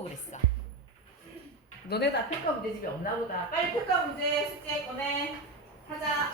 그랬어. 너네 다 평가 문제 집에 없나 보다. 빨리 평가 문제 숙제 꺼내. 하자.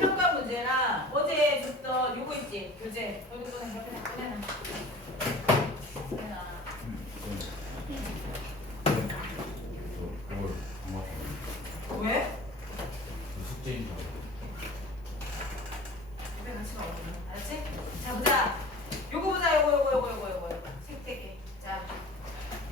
평가 문제랑 어제 줬던 요거 있지? 교재. 여기 꺼내놔. 왜? 숙제인 줄 알고. 집에 같이 가거든. 알았지? 자 보자. 요거 보자. 요거. 색색해. 자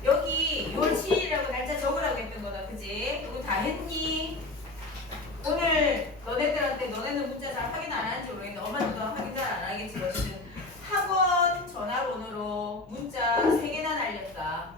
여기 요일이라고 날짜 적으라고 했던 거다. 그지? 이거 다 했니? 오늘 너네들한테 너네는 문자 잘 확인 안 하는지 모르겠는데 엄마도 확인 잘 안 하겠지. 어쨌든 학원 전화번호로 문자 3개나 날렸다.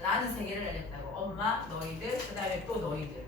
나는 3개를 날렸다고. 엄마, 너희들, 그 다음에 또 너희들.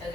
자,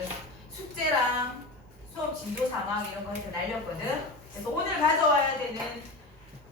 숙제랑 수업 진도 상황 이런 거 해서 날렸거든. 그래서 오늘 가져와야 되는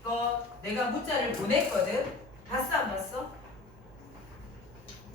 거 내가 문자를 보냈거든. 봤어 안 봤어?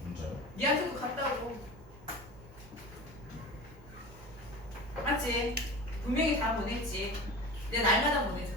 문자요? 니한테도 갔다고. 맞지? 분명히 다 보냈지. 내가 날마다 보내줘.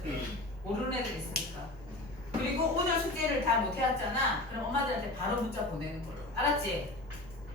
모르는 애들 있으니까. 그리고 오늘 숙제를 다 못 해왔잖아. 그럼 엄마들한테 바로 문자 보내는 걸로. 알았지?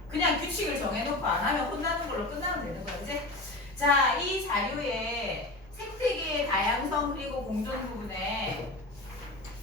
그냥 규칙을 정해놓고 안 하면 혼나는 걸로 끝나면 되는 거야. 이제 자, 이 자료에 생태계의 다양성 그리고 공존 부분에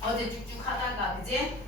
어제 쭉쭉 하다가 그지?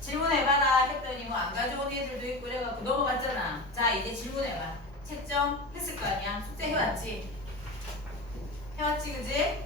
질문해봐라 했더니 뭐 안 가져온 애들도 있고 그래갖고 넘어갔잖아. 자, 이제 질문해봐. 채점 했을 거 아니야? 숙제 해왔지? 해왔지 그지?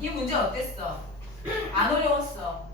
이 문제 어땠어? 안 어려웠어?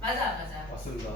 맞아 안 맞아? 맞습니다.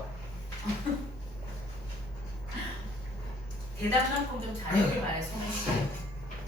대답만큼 좀 잘하길 바래.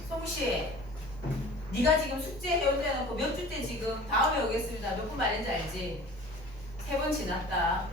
송씨 네가 지금 숙제 해온다 해놓고 몇 주째 지금 다음에 오겠습니다 몇 분 말인지 알지? 3번 지났다.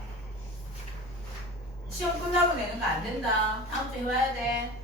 시험 끝나고 내는 거 안 된다. 다음 주 해와야 돼.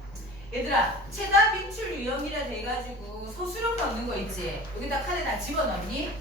얘들아 최다 빈출 유형이라 돼가지고 소수령 넣는 거 있지? 여기다 칸에 다 집어넣니?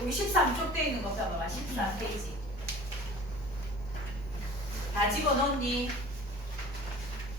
여기 13쪽 돼 있는 거 봐봐. 13페이지 다 집어넣니?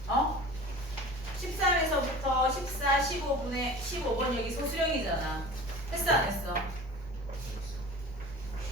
어? 13에서부터 14, 15번 여기 소수령이잖아. 했어 안 했어?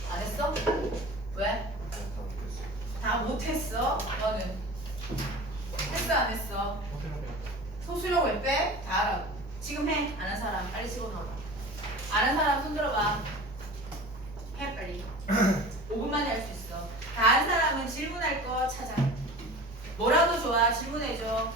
안 했어? 왜? 다 못했어? 너는? 했어 안 했어? 소수령 왜 빼? 다 하라고. 지금 해. 아는 사람 빨리 집어넣어봐. 아는 사람 손 들어봐. 해 빨리. 5분 만에 할 수 있어. 다 한 사람은 질문할 거 찾아. 뭐라도 좋아. 질문해줘.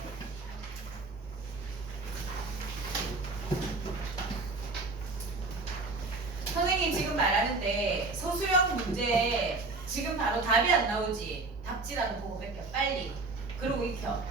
선생님 지금 말하는데 소수령 문제 지금 바로 답이 안 나오지. 답지라도 보고 뺏겨. 빨리. 그러고 익혀.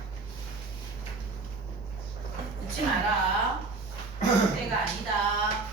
웃지 마라. 내가 아니다.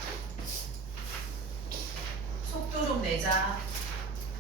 속도 좀 내자.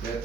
네.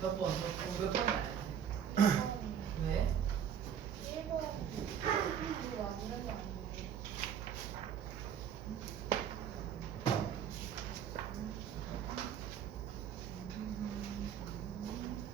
몇 번 말해? 왜? 1번 완전히 아닌데.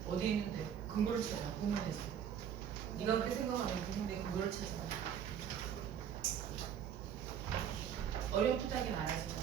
어디 있는데? 근거를 찾아. 부문에서. 네가 그렇게 생각하면 부문에 근거를 찾아. 어렴풋하게 말하지 마.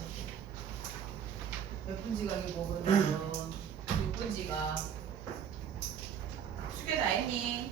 몇 분 지각이고 그러면 6분 지각. 숙제 다 했니?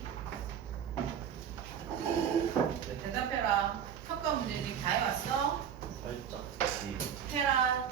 대답해라. 평가 문제집 다 해왔어? 살짝. 해라.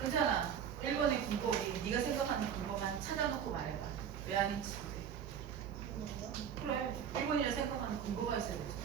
괜찮아. 1번의 군법이 네가 생각하는 군법만 찾아놓고 말해봐. 왜 아닌지. 그래. 1번이라 생각하는 군법가 있어야 되잖아.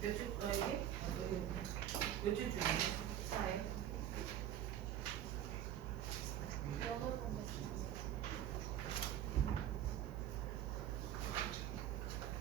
몇 주, 이게? 몇 주 중에? 4회?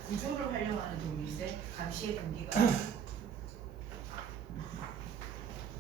구조를 활용하는 도구인데 감시의 동기가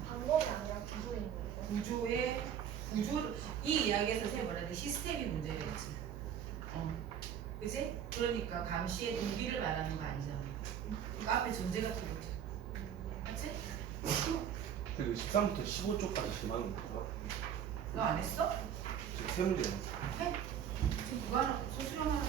방법이 아니라 구조인 거예요? 구조를 이 이야기에서 쌤 뭐라 해? 시스템이 문제겠지. 그지? 그러니까 감시의 동기를 말하는 거 아니잖아. 그 앞에 전제가 틀렸지. 맞지? 그 13부터 15쪽까지 지금 하는 거야. 너 안 했어? 지금 세 문제야. 해. 지금 그거 하나 소수령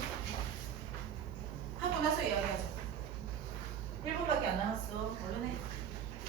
하고 나서 이야기하자. 1분밖에 안 남았어. 얼른 해.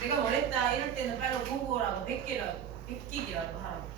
내가 뭐랬다 이럴 때는 빨리 공부하라고 100기라도 하라고.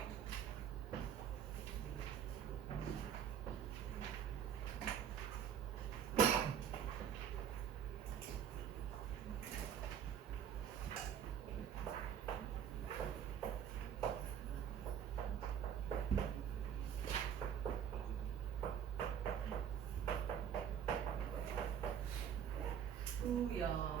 우연성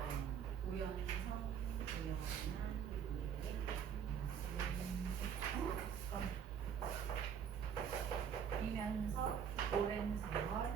우연한 이면서 오랜 세월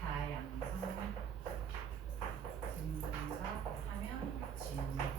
다양성 증가하면 진화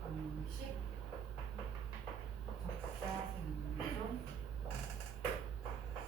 방식 적자 생존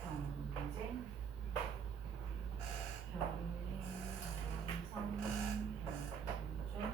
경쟁 변리 다양성 생존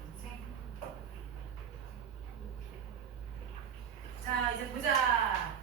인생. 자 이제 보자.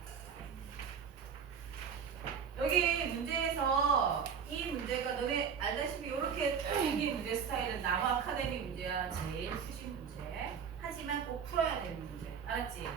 여기 문제에서 이 문제가 너네 알다시피 이렇게 생긴 문제 스타일은 나무 아카데미 문제야. 제일 수신 문제. 하지만 꼭 풀어야 되는 문제. 알았지?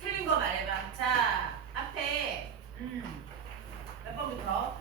틀린 거 말해봐. 자 앞에 몇 번부터?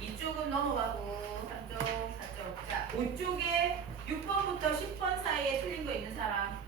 이쪽은 넘어가고 3쪽, 4쪽. 자 5쪽에 6번부터 10번 사이에 틀린 거 있는 사람.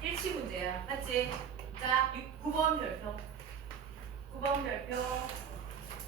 일치 문제야. 맞지? 자 9번 별표. 9번 별표.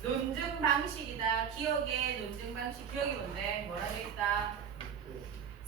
논증 방식이다. 기억의 논증 방식. 기억이 뭔데? 뭐라고 했다?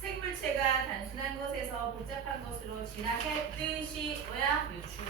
생물체가 단순한 것에서 복잡한 것으로 진화했듯이 뭐야? 유추.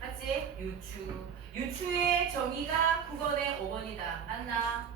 맞지? 유추. 유추의 정의가 9번에 5번이다. 맞나?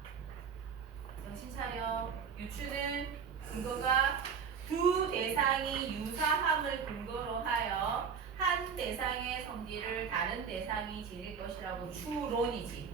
정신 차려. 유추는 근거가 두 대상이 유사함을 근거로 하여 한 대상의 성질을 다른 대상이 지닐 것이라고 추론이지.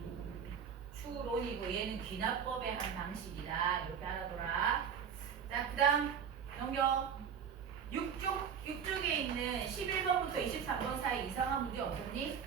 추론이고 얘는 귀납법의 한 방식이다. 이렇게 알아둬라. 자, 그 다음 넘겨. 6쪽에 있는 11번부터 23번 사이 이상한 문제 없었니?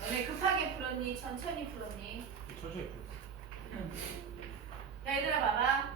너네 급하게 풀었니? 천천히 풀었니? 천천히 풀었어. 자, 얘들아 봐봐.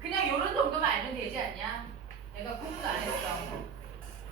그냥 요런 정도만 알면 되지 않냐? 내가 공부도 안 했어.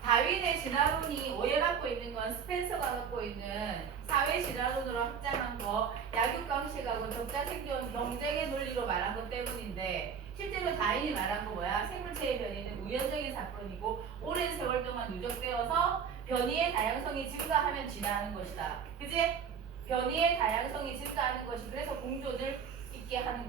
다윈의 진화론이 오해받고 있는 건 스펜서가 갖고 있는 사회 진화론으로 확장한 거, 약육강식하고 적자생존 경쟁의 논리로 말한 것 때문인데 실제로 다윈이 말한 거 뭐야? 생물체의 변이는 우연적인 사건이고 오랜 세월 동안 누적되어서 변이의 다양성이 증가하면 진화하는 것이다. 그지? 변이의 다양성이 증가하는 것이 그래서 공존을 있게 하는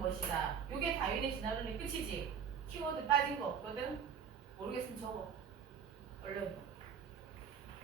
것이다. 이게 다윈의 진화론의 끝이지. 키워드 빠진 거 없거든? 모르겠으면 적어. 얼른.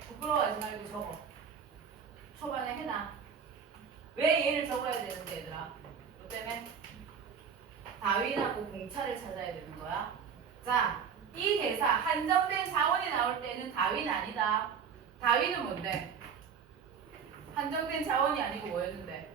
부끄러워하지 말고 적어. 초반에 해놔. 왜 얘를 적어야 되는데 얘들아? 너 때문에? 다윈하고 공차를 찾아야 되는 거야. 자, 이 대사 한정된 자원이 나올 때는 다윈 아니다. 다윈은 뭔데? 한정된 자원이 아니고 뭐였는데?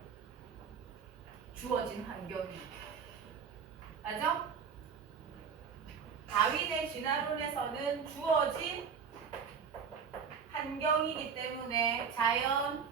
주어진 환경이. 맞아? 다윈의 진화론에서는 주어진 환경이기 때문에 자연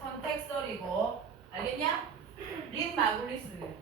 선택설이고, 알겠냐? 린 마글리스.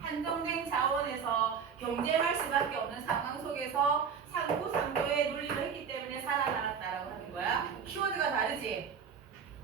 한정된 자원에서 경쟁할 수밖에 없는 상황 속에서 상부상조의 논리를 했기 때문에 살아남았다라고 하는 거야. 키워드가 다르지?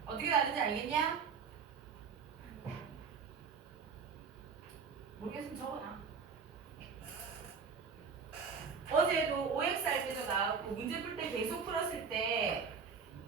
어떻게 다른지 알겠냐? 모르겠으면 적어놔. 어제도 OX 할 때도 나왔고 문제 풀 때 계속 풀었을 때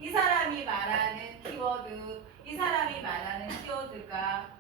이 사람이 말하는 키워드, 이 사람이 말하는 키워드가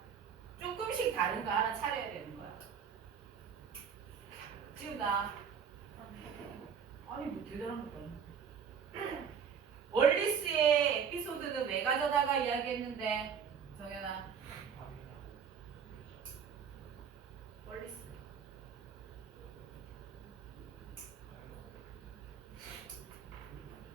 조금씩 다른 거 알아차려야 되는 거야. 지우다. 아니 뭐 대단한 것도 아니고. 월리스의 에피소드는 왜 가져다가 이야기했는데 정연아. 월리스.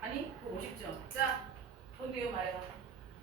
아니, 그거 50점. 자, 본대요 말해봐.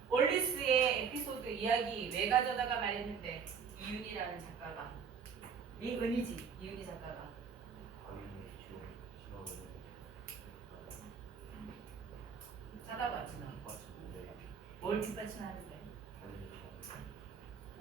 월리스의 에피소드 이야기 왜 가져다가 말했는데 이윤이라는 작가가. 이은이지, 이윤이 작가가. 찾아봤지 나. 뭘 뒷받침하는데?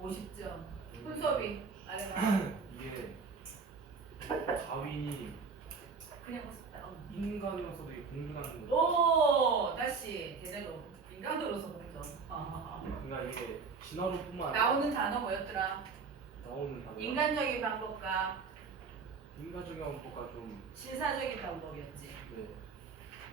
50점. 훈섭이 말해봐. 이게 다윈이 그냥 웃었다. 인간으로서도 이게 공존하는 거. 오, 다시 제대로 인간으로서 공존. 또. 그러니까 이게 진화론뿐만 아니라 나오는 단어 뭐였더라? 나오는 단어 인간적인 방법과 인간적인 방법과 좀 신사적인 방법이었지. 네.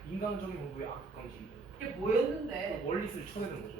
인간적인 방법의 악강식이죠. 이게 뭐였는데? 원리스를 쳐내는 거죠.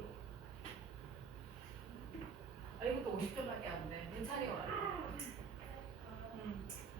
아 이것도 50점밖에 안 돼. 은찬이가 말해.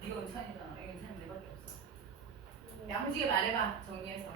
네가 은찬이잖아. 이거 은찬이 내밖에 없어. 야무지게 말해봐. 정리해서.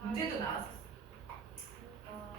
문제도 나왔어. 그러니까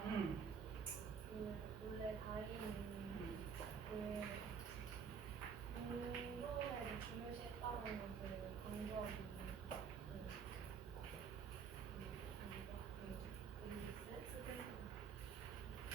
그 원래 다인이 그 공존을 중요시했다는 것을 강조하기 위해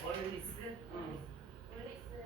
월리스? 월리스를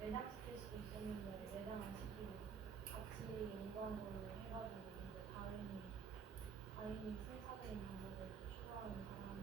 매장시킬 수도 있었는데 매장 안 시키고 같이 연구한거를 해가지고 이제 다인이 순차적인 방법을 추구하는 사람이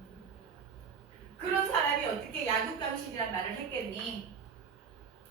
그런 사람이 어떻게 약육강식이란 말을 했겠니?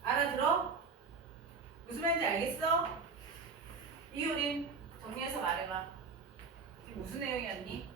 알아들어? 무슨 말인지 알겠어? 이효린 정리해서 말해봐. 이게 무슨 내용이었니?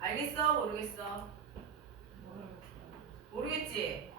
알겠어? 모르겠어? 모르겠지?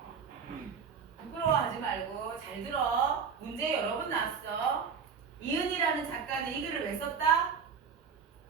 부끄러워하지 말고 잘 들어. 문제 여러 번 나왔어. 이은이라는 작가는 이 글을 왜 썼다?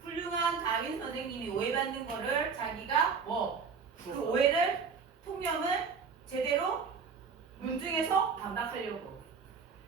훌륭한 다윈 선생님이 오해받는 거를 자기가 그 오해를 통념을 제대로 문중에서 반박하려고.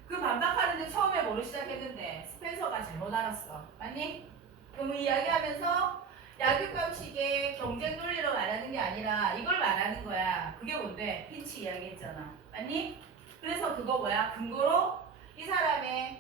그 반박하는데 처음에 뭐로 시작했는데 스펜서가 잘못 알았어. 맞니? 그럼 이야기하면서 약육강식의 경쟁 논리로 말하는 게 아니라 이걸 말하는 거야. 그게 뭔데? 핀치 이야기했잖아. 맞니? 그래서 그거 뭐야? 근거로 이 사람의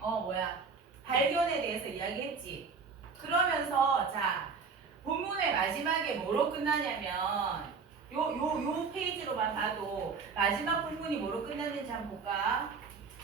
발견에 대해서 이야기했지. 그러면서 자 본문의 마지막에 뭐로 끝나냐면 요 페이지로만 봐도 마지막 본문이 뭐로 끝났는지 한번 볼까?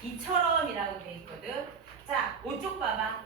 이처럼이라고 돼 있거든. 자 5쪽 봐봐.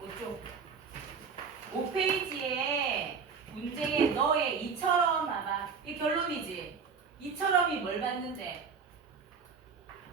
5쪽 5페이지에 문제에 너의 이처럼 봐봐. 이 결론이지. 이처럼이 뭘 봤는데?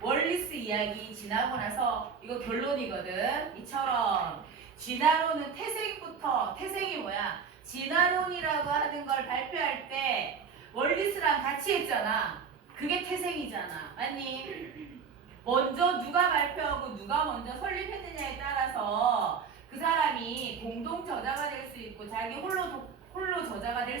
월리스 이야기 지나고 나서 이거 결론이거든. 이처럼 진화론은 태생이 뭐야? 진화론이라고 하는 걸 발표할 때 월리스랑 같이 했잖아. 그게 태생이잖아. 맞니? 먼저 누가 발표하고 누가 먼저 설립했느냐에 따라서 그 사람이 공동 저자가 될 수 있고 자기 홀로 저자가 될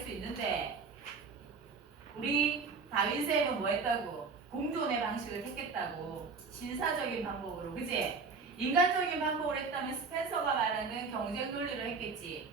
수 있는데 우리 다윈쌤은 뭐 했다고? 공존의 방식을 택했다고. 신사적인 방법으로. 그치? 인간적인 방법으로 했다면 스펜서가 말하는 경쟁 논리로 했겠지.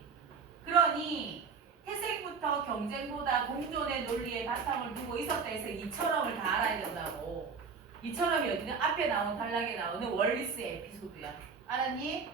그러니 태생부터 경쟁보다 공존의 논리에 바탕을 두고 있었다 해서 이처럼을 다 알아야 된다고. 이처럼이 어디는 앞에 나온 단락에 나오는 월리스의 에피소드야. 알았니?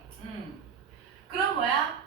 그럼 뭐야?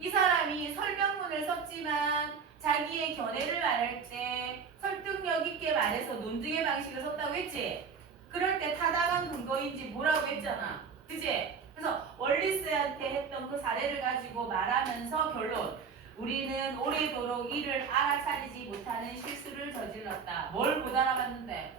이 사람이 설명문을 썼지만 자기의 견해를 말할 때 설득력 있게 말해서 논증의 방식을 썼다고 했지? 그럴 때 타당한 근거인지 뭐라고 했잖아. 그치? 그래서 월리스한테 했던 그 사례를 가지고 말하면서 결론. 우리는 오래도록 이를 알아차리지 못하는 실수를 저질렀다. 뭘 못 알아봤는데?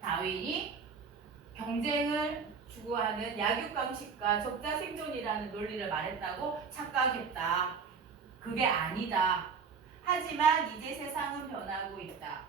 다윈이 경쟁을 추구하는 약육강식과 적자 생존이라는 논리를 말했다고 착각했다. 그게 아니다. 하지만 이제 세상은 변하고 있다.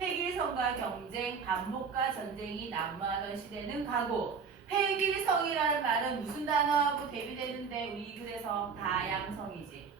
획일성과 경쟁, 반목과 전쟁이 난무하던 시대는 가고 획일성이라는 말은 무슨 단어하고 대비되는데 우리 그래서 다양성이지.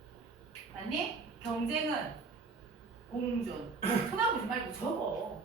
맞니? 경쟁은 공존. 쳐다보지 말고 적어.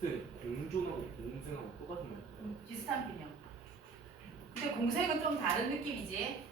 네, 공존하고 공생하고 똑같은 말이에요. 비슷한 개념. 근데 공생은 좀 다른 느낌이지.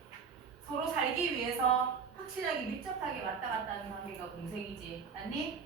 서로 살기 위해서 확실하게 밀접하게 왔다 갔다 하는 관계가 공생이지. 맞니?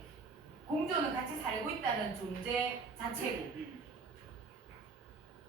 공존은 같이 살고 있다는 존재 자체고.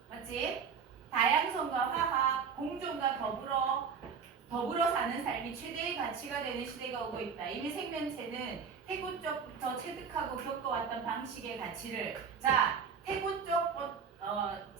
맞지? 다양성과 화합, 공존과 더불어 사는 삶이 최대의 가치가 되는 시대가 오고 있다. 이미 생명체는 태고적부터 체득하고 겪어왔던 방식의 가치를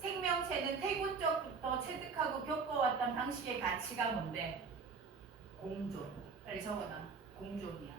생명체는 태고적부터 체득하고 겪어왔던 방식의 가치가 뭔데? 공존. 빨리 적어놔. 공존이야.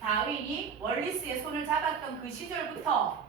다윈이 월리스의 손을 잡았던 그 시절부터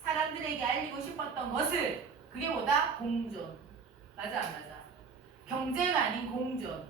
사람들에게 알리고 싶었던 것을 그게 뭐다? 공존. 맞아 안 맞아? 경쟁 아닌 공존.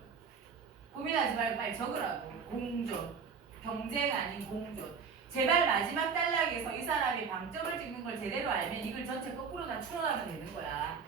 고민하지 말고 빨리 적으라고. 공존. 경쟁 아닌 공존. 제발 마지막 단락에서 이 사람이 방점을 찍는 걸 제대로 알면 이걸 전체 거꾸로 다 추론하면 되는 거야.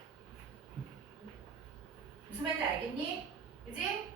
무슨 말인지 알겠니? 그지?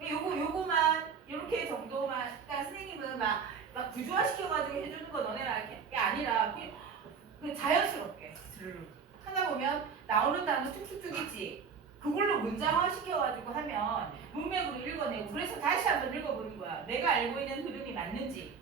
요거만 요렇게 정도만. 그러니까 선생님은 막 구조화시켜가지고 해주는 거 너네라 게 아니라 그냥 자연스럽게 하다 보면 나오는 단어 툭툭툭 있지. 그걸로 문장화 시켜가지고 하면 문맥으로 읽어내고 그래서 다시 한번 읽어보는 거야. 내가 알고 있는 흐름이 맞는지.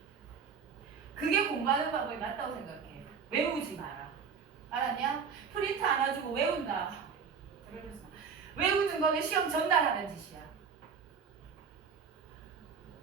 그게 공부하는 방법이 맞다고 생각해. 외우지 마라. 알았냐? 프린트 안 해주고 외운다. 외우는 거는 시험 전날하는 짓이야.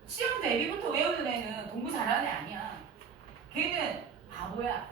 시험 대비부터 외우는 애는 공부 잘하는 애 아니야. 걔는 바보야.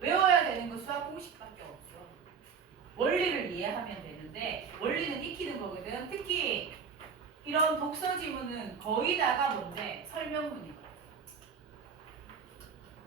외워야 되는 거 수학 공식밖에 없어. 원리를 이해하면 되는데 원리는 익히는 거거든. 특히 이런 독서 지문은 거의 다가 뭔데? 설명문이거든.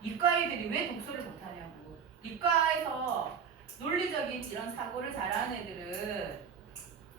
이과 애들이 왜 독서를 못하냐고. 이과에서 논리적인 이런 사고를 잘하는 애들은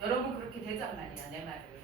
여러분 그렇게 되단 말이야. 내 말을.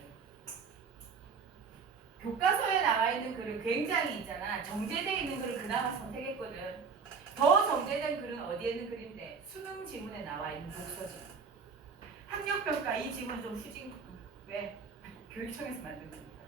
교과서에 나와 있는 글은 굉장히 있잖아. 정제되어 있는 글을 그나마 선택했거든. 더 정제된 글은 어디에 있는 글인데? 수능 지문에 나와 있는 독서 지문. 학력평가 이 지문 좀 후진. 왜? 교육청에서 만든 거니까.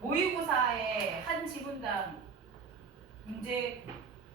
모의고사에 한 지문당 문제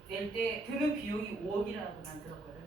낼 때 드는 비용이 5억이라고 난 들었거든.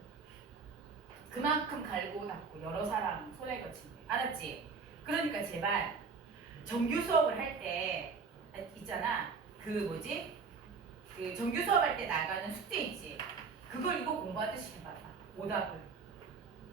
그만큼 갈고 닦고 여러 사람 손에 거친 거. 알았지? 그러니까 제발 정규 수업을 할 때 있잖아. 그 정규 수업할 때 나가는 숙제 있지. 그걸 이거 공부하듯이 해봐라. 오답을.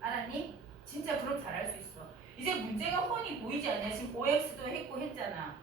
알았니? 진짜 그럼 잘할 수 있어. 이제 문제가 훤히 보이지 않냐? 지금 OX도 했고 했잖아.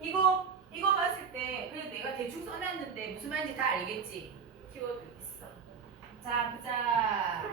이거 봤을 때 그냥 내가 대충 써놨는데 무슨 말인지 다 알겠지? 키워드 있어. 자, 보자.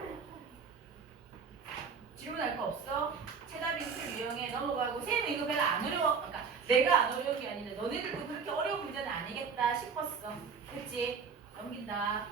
질문할 거 없어? 최다 빙수를 이용해 넘어가고 쌤은 이거 별로 안 어려워. 그러니까 내가 안 어려운 게 아니라 너네들도 그렇게 어려운 문제는 아니겠다 싶었어. 그치? 넘긴다.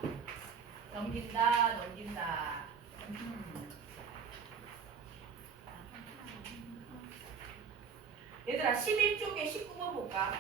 얘들아 11쪽에 19번 볼까?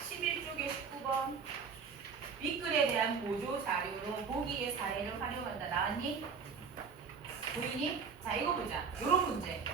11쪽에 19번. 윗글에 대한 보조 자료로 보기의 사례를 활용한다. 나왔니? 보이니? 자, 이거 보자. 요런 문제.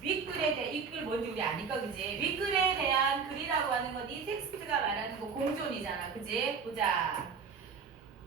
윗글에 대해 윗글 뭔지 우리 아니까 그지? 윗글에 대한 글이라고 하는 건 이 텍스트가 말하는 거 공존이잖아. 그지? 보자.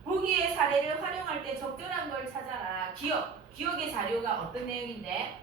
보기의 사례를 활용할 때 적절한 걸 찾아라. 기억의 자료가 어떤 내용인데?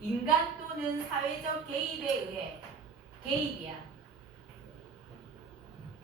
인간 또는 사회적 개입에 의해. 개입이야.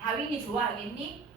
다윈이 좋아하겠니?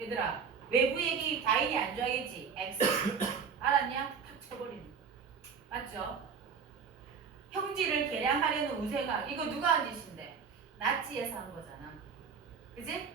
얘들아, 외부의 개입 다윈이 안 좋아하겠지? X. 알았냐? 탁 쳐버리는. 맞죠? 형질을 개량하려는 우세가 이거 누가 한 짓인데? 나치에서 한 거잖아. 그지?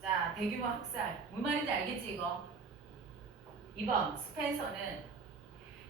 자, 대규모 학살. 무슨 말인지 알겠지 이거? 2번 스펜서는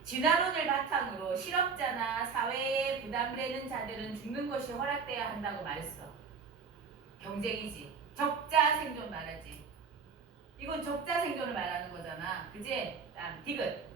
진화론을 바탕으로 실업자나 사회에 부담되는 자들은 죽는 것이 허락돼야 한다고 말했어. 경쟁이지. 적자 생존 말하지. 이건 적자 생존을 말하는 거잖아. 그지? 다음 디귿.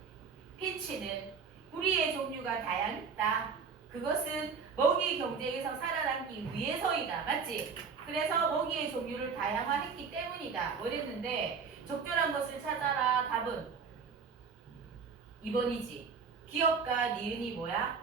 핀치는 우리의 종류가 다양했다. 그것은 먹이 경쟁에서 살아남기 위해서이다. 맞지? 그래서 먹이의 종류를 다양화했기 때문이다. 뭐랬는데 적절한 것을 찾아라. 답은 2번이지. 기업과 니은이 뭐야?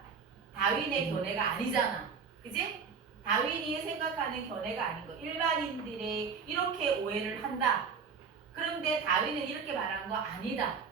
다윈의 견해가 아니잖아. 그지? 다윈이 생각하는 견해가 아닌 거. 일반인들이 이렇게 오해를 한다. 그런데 다윈은 이렇게 말한 거 아니다.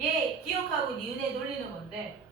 얘 기억하고 니은의 논리는 뭔데?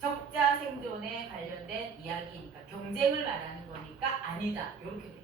적자 생존에 관련된 이야기니까 경쟁을 말하는 거니까 아니다. 이렇게 되지.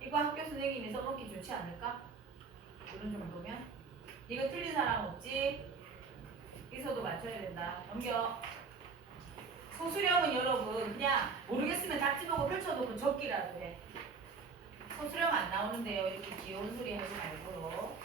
이거 학교 선생님이 써놓기 좋지 않을까? 이런 정도면? 이거 틀린 사람 없지? 여기서도 맞춰야 된다. 넘겨. 소수령은 여러분 그냥 모르겠으면 닥지 보고 펼쳐놓고 적기라도 해. 소수령 안 나오는데요. 이렇게 귀여운 소리 하지 말고.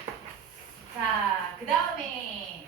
자, 그 다음에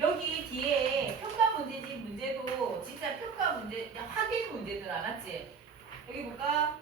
여기 뒤에 평가 문제집 문제도 진짜 평가 문제, 확인 문제들 안 맞지? 여기 볼까?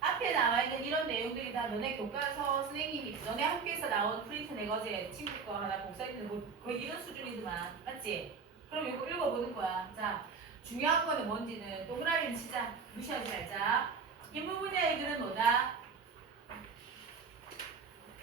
앞에 앞에 나와 있는 이런 내용들이 다 너네 교과서 선생님이 너네 학교에서 나온 프린트 내거제 친구 거 하나 복사했는데 뭐 거의 이런 수준이지만 맞지? 그럼 이거 읽어보는 거야. 자, 중요한 거는 뭔지는 동그라미를 치자. 무시하지 말자. 인문 분야의 글은 뭐다?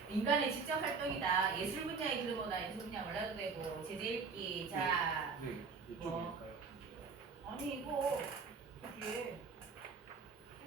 인간의 직접 활동이다. 예술 분야의 글은 뭐다? 예술 분야 몰라도 되고 제재 읽기. 자, 네, 뭐. 이쪽일까요? 아니 이거 그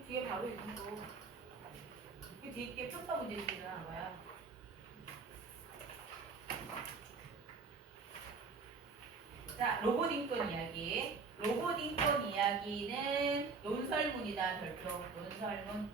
뒤에 바로 이건 거. 그 뒤에 게 평가 문제집이 일어난 거야. 자, 로봇 인권 이야기. 로봇 인권 이야기는 논설문이다. 별표. 논설문.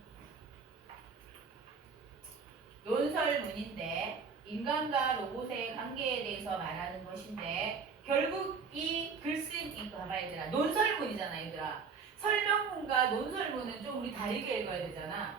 논설문인데 인간과 로봇의 관계에 대해서 말하는 것인데 결국 이 글쓴 이거 봐봐 얘들아. 논설문이잖아 얘들아. 설명문과 논설문은 좀 우리 다르게 읽어야 되잖아.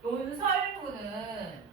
논설문은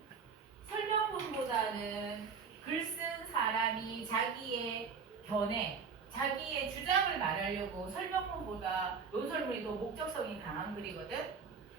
설명문보다는 글쓴 사람이 자기의 견해, 자기의 주장을 말하려고 설명문보다 논설문이 더 목적성이 강한 글이거든?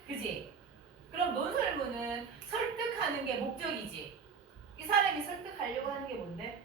그지? 그럼 논설문은 설득하는 게 목적이지. 이 사람이 설득하려고 하는 게 뭔데?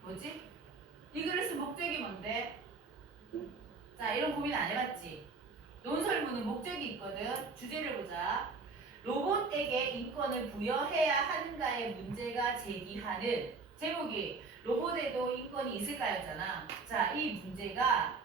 뭐지? 이 글을 쓴 목적이 뭔데? 자, 이런 고민 안 해봤지? 논설문은 목적이 있거든. 주제를 보자. 로봇에게 인권을 부여해야 하는가의 문제가 제기하는 제목이 로봇에도 인권이 있을까였잖아. 자, 이 문제가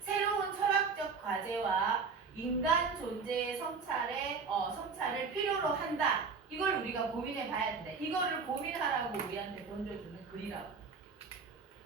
새로운 철학적 과제와 인간 존재의 성찰을 필요로 한다. 이걸 우리가 고민해 봐야 된다. 이거를 고민하라고 우리한테 던져주는 글이라고.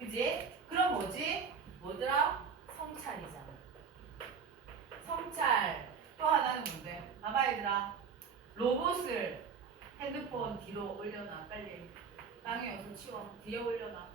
그지? 그럼 뭐지? 뭐더라? 성찰이잖아. 성찰. 또 하나는 뭔데? 봐봐 얘들아. 로봇을 핸드폰 뒤로 올려놔. 빨리. 땅에 어서 치워. 뒤에 올려놔.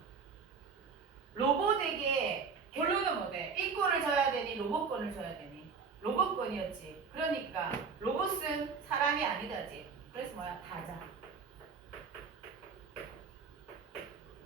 로봇에게 결론은 뭐대? 인권을 줘야 되니 로봇권을 줘야 되니? 로봇권이었지. 그러니까 로봇은 사람이 아니다지. 그래서 뭐야? 타자.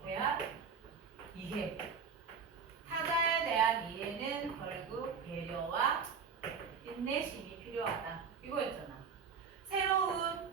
대한 이해. 타자에 대한 이해는 결국 배려와 인내심이 필요하다. 이거였잖아. 새로운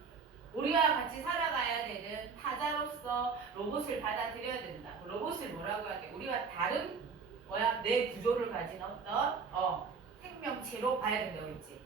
우리와 같이 살아가야 되는 타자로서 로봇을 받아들여야 된다. 로봇을 뭐라고 해야 돼? 우리와 다른 뭐야? 내 구조를 가진 어떤 생명체로 봐야 된다고 했지.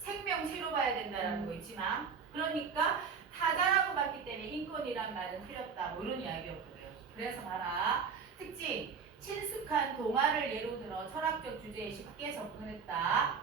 생명체로 봐야 된다라는 거 있지만 그러니까 타자라고 봤기 때문에 인권이란 말은 틀렸다. 뭐 이런 이야기였거든. 그래서 봐라. 특징. 친숙한 동화를 예로 들어 철학적 주제에 쉽게 접근했다.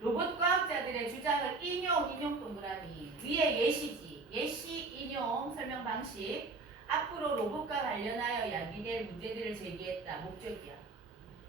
로봇 과학자들의 주장을 인용 동그라미. 위에 예시지. 예시 인용 설명 방식. 앞으로 로봇과 관련하여 야기될 문제들을 제기했다. 목적이야.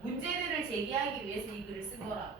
문제들을 제기하기 위해서 이 글을 쓴 거라고.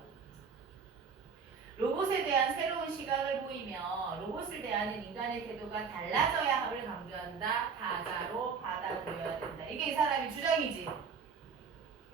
로봇에 대한 새로운 시각을 보이며 로봇을 대하는 인간의 태도가 달라져야 함을 강조한다. 타자로 받아들여야 된다. 이게 이 사람의 주장이지.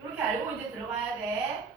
이렇게 알고 이제 들어가야 돼.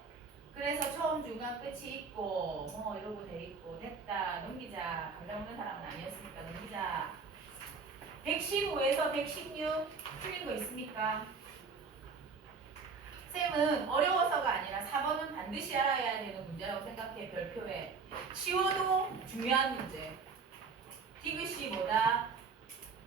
그래서 처음 중간 끝이 있고 이러고 돼 있고 됐다. 넘기자. 감당 없는 사람은 아니었으니까 넘기자. 115에서 116 틀린 거 있습니까? 쌤은 어려워서가 아니라 4번은 반드시 알아야 되는 문제라고 생각해. 별표에. 쉬워도 중요한 문제. 디귿이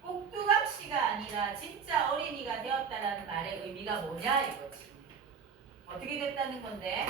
꼭두각시가 아니라 진짜 어린이가 되었다라는 말의 의미가 뭐냐 이거지. 어떻게 됐다는 건데?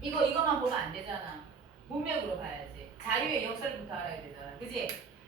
이거만 보면 안 되잖아. 문맥으로 봐야지. 자유의 역설부터 알아야 되잖아. 그지?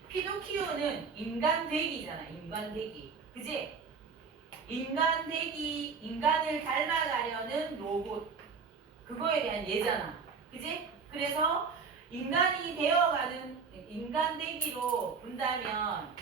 피노키오는 인간되기잖아. 인간되기. 그지? 인간되기, 인간을 닮아가려는 로봇. 그거에 대한 예잖아. 그지? 그래서 인간이 되어가는 인간되기로 본다면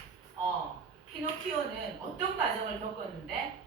피노키오는 어떤 과정을 겪었는데?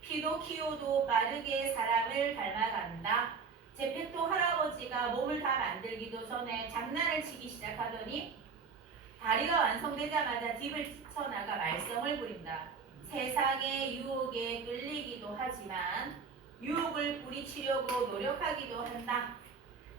피노키오도 빠르게 사람을 닮아간다. 제페토 할아버지가 몸을 다 만들기도 전에 장난을 치기 시작하더니 다리가 완성되자마자 딥을 뛰쳐나가 말썽을 부린다. 세상의 유혹에 끌리기도 하지만 유혹을 뿌리치려고 노력하기도 한다.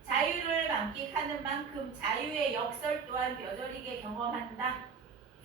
자유를 만끽하는 만큼 자유의 역설 또한 뼈저리게 경험한다.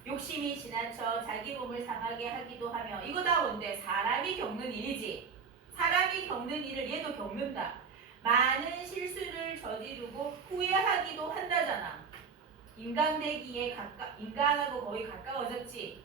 욕심이 지나쳐 자기 몸을 상하게 하기도 하며 이거 다 뭔데? 사람이 겪는 일이지. 사람이 겪는 일을 얘도 겪는다. 많은 실수를 저지르고 후회하기도 한다잖아. 인간하고 거의 가까워졌지.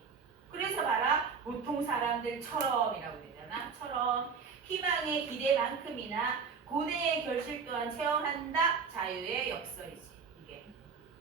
그래서 봐라, 보통 사람들처럼이라고 되잖아. 처럼 희망의 기대만큼이나 고뇌의 결실 또한 체험한다. 자유의 역설이지. 이게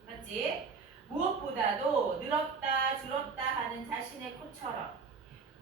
맞지? 무엇보다도 늘었다 줄었다 하는 자신의 코처럼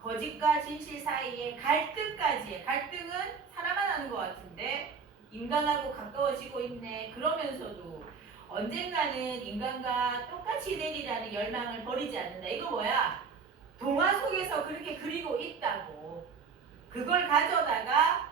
거짓과 진실 사이에 갈등까지 해. 갈등은 사람만 하는 것 같은데 인간하고 가까워지고 있네. 그러면서도 언젠가는 인간과 똑같이 되리라는 열망을 버리지 않는다. 이거 뭐야? 동화 속에서 그렇게 그리고 있다고. 그걸 가져다가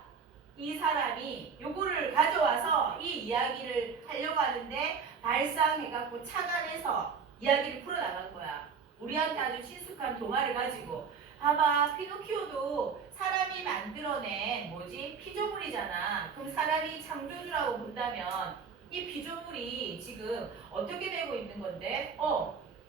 이 사람이 요거를 가져와서 이 이야기를 하려고 하는데 발상해갖고 착안해서 이야기를 풀어나간 거야. 우리한테 아주 친숙한 동화를 가지고. 봐봐, 피노키오도 사람이 만들어낸 피조물이잖아. 그럼 사람이 창조주라고 본다면 이 피조물이 지금 어떻게 되고 있는 건데?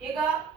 얘가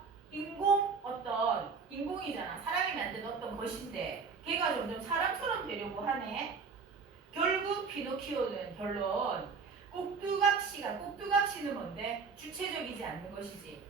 인공이잖아. 사람이 만든 어떤 것인데 걔가 점점 사람처럼 되려고 하네. 결국 피노키오는 결론 꼭두각시는 뭔데? 주체적이지 않는 것이지.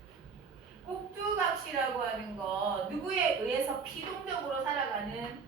꼭두각시라고 하는 거 누구에 의해서 피동적으로 살아가는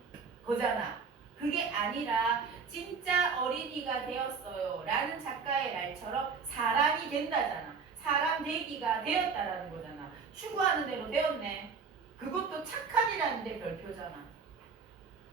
거잖아. 그게 아니라 진짜 어린이가 되었어요 라는 작가의 말처럼 사람이 된다잖아. 사람 되기가 되었다라는 거잖아. 추구하는 대로 되었네. 그것도 착한이라는 데 별표잖아.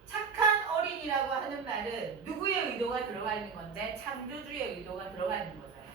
착한 어린이라고 하는 말은 누구의 의도가 들어가 있는 건데? 창조주의 의도가 들어가 있는 거잖아.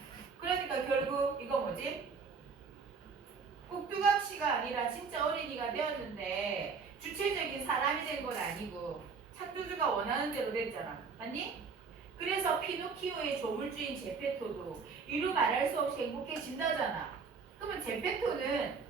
그러니까 결국 이거 뭐지? 꼭두각시가 아니라 진짜 어린이가 되었는데 주체적인 사람이 된 건 아니고 창조주가 원하는 대로 됐잖아. 맞니? 그래서 피노키오의 조물주인 제페토도 이루 말할 수 없이 행복해진다잖아. 그러면 제페토는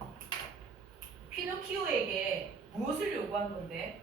피노키오에게 무엇을 요구한 건데?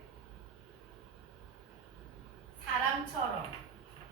사람처럼.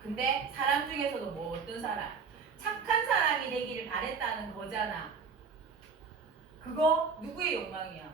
근데 사람 중에서도 어떤 사람? 착한 사람이 되기를 바랬다는 거잖아. 그거 누구의 욕망이야?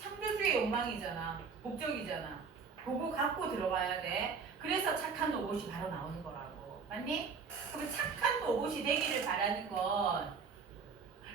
창조주의 욕망이잖아. 목적이잖아. 그거 갖고 들어가야 돼. 그래서 착한 로봇이 바로 나오는 거라고. 맞니? 그럼 착한 로봇이 되기를 바라는 건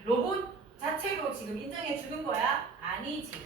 로봇 자체로 지금 인정해 주는 거야? 아니지.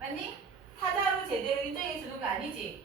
맞니? 타자로 제대로 인정해 주는 거 아니지.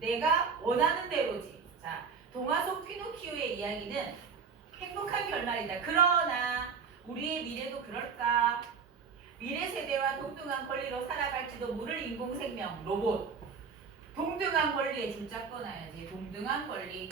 내가 원하는 대로지. 자, 동화 속 피노키오의 이야기는 행복한 결말이다. 그러나 우리의 미래도 그럴까? 미래 세대와 동등한 권리로 살아갈지도 모를 인공생명 로봇. 동등한 권리에 줄자 꺼놔야지. 동등한 권리.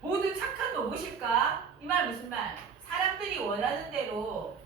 모두 착한 로봇일까? 이 말 무슨 말? 사람들이 원하는 대로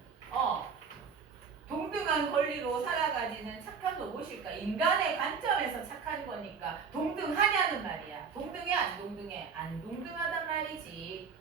동등한 권리로 살아가지는 착한 로봇일까? 인간의 관점에서 착한 거니까 동등하냐는 말이야. 동등해 안 동등해? 안 동등하단 말이지.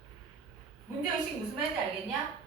문제의식 무슨 말인지 알겠냐?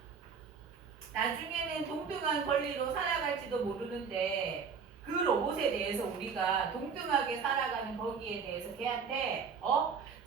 나중에는 동등한 권리로 살아갈지도 모르는데 그 로봇에 대해서 우리가 동등하게 살아가는 거기에 대해서 걔한테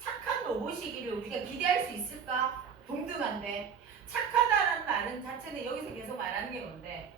착한 로봇이기를 우리가 기대할 수 있을까? 동등한데 착하다라는 말은 자체는 여기서 계속 말하는 게 뭔데?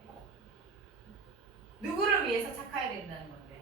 누구를 위해서 착해야 된다는 건데?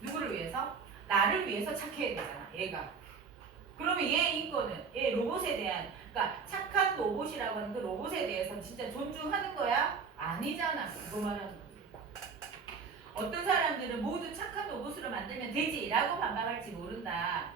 누구를 위해서? 나를 위해서 착해야 되잖아. 얘가. 그러면 얘 인권은 얘 로봇에 대한 그러니까 착한 로봇이라고 하는 그 로봇에 대해서 진짜 존중하는 거야? 아니잖아. 그거 말하는 거지. 어떤 사람들은 모두 착한 로봇으로 만들면 되지라고 반박할지 모른다.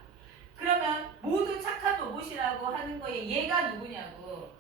그러면 모두 착한 로봇이라고 하는 거에 얘가 누구냐고.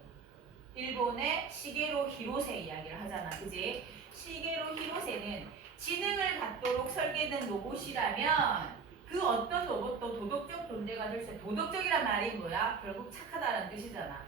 일본의 시게로 히로세 이야기를 하잖아. 그지? 시게로 히로세는 지능을 갖도록 설계된 로봇이라면 그 어떤 로봇도 도덕적 존재가 될 수 있어. 도덕적이란 말이 뭐야? 결국 착하다는 뜻이잖아.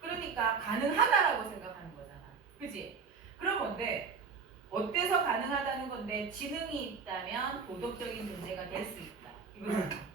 그러니까 가능하다라고 생각하는 거잖아. 그지? 그럼 뭔데? 어때서 가능하다는 건데 지능이 있다면 도덕적인 존재가 될 수 있다. 이거잖아.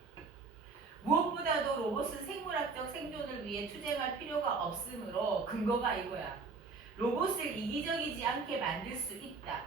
무엇보다도 로봇은 생물학적 생존을 위해 투쟁할 필요가 없으므로 근거가 이거야. 로봇을 이기적이지 않게 만들 수 있다.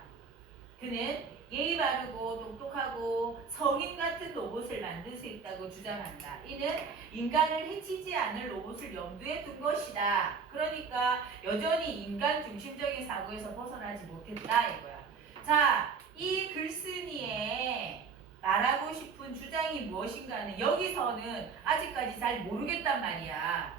그는 예의 바르고 똑똑하고 성인 같은 로봇을 만들 수 있다고 주장한다. 이는 인간을 해치지 않을 로봇을 염두에 둔 것이다. 그러니까 여전히 인간 중심적인 사고에서 벗어나지 못했다 이거야. 자, 이 글쓴이의 말하고 싶은 주장이 무엇인가는 여기서는 아직까지 잘 모르겠단 말이야.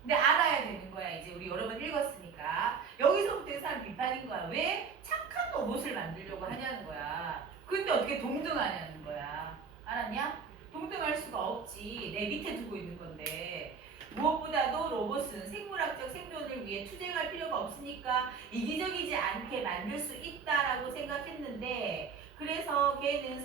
근데 알아야 되는 거야. 이제 우리 여러 번 읽었으니까. 여기서부터 이 사람 비판인 거야. 왜 착한 로봇을 만들려고 하냐는 거야. 근데 어떻게 동등하냐는 거야. 알았냐? 동등할 수가 없지. 내 밑에 두고 있는 건데. 무엇보다도 로봇은 생물학적 생존을 위해 투쟁할 필요가 없으니까 이기적이지 않게 만들 수 있다라고 생각했는데, 그래서 걔는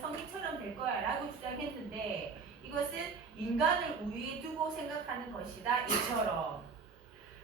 성인처럼 될 거야 라고 주장했는데, 이것은 인간을 우위에 두고 생각하는 것이다. 이처럼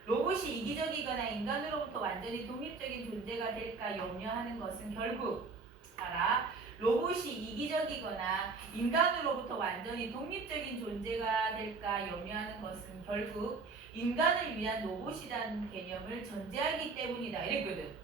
로봇이 이기적이거나 인간으로부터 완전히 독립적인 존재가 될까 염려하는 것은 결국, 알아, 로봇이 이기적이거나 인간으로부터 완전히 독립적인 존재가 될까 염려하는 것은 결국 인간을 위한 로봇이라는 개념을 전제하기 때문이다. 이랬거든.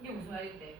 이게 무슨 말인데?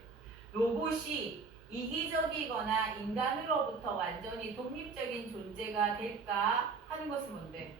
로봇이 이기적이거나 인간으로부터 완전히 독립적인 존재가 될까 하는 것은 뭔데?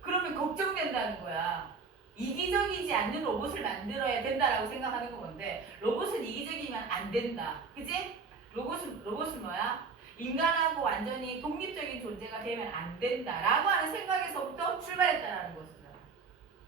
그러면 걱정된다는 거야. 이기적이지 않는 로봇을 만들어야 된다라고 생각하는 건 뭔데? 로봇은 이기적이면 안 된다. 그지? 로봇은 뭐야? 인간하고 완전히 독립적인 존재가 되면 안 된다라고 하는 생각에서부터 출발했다라는 것이잖아.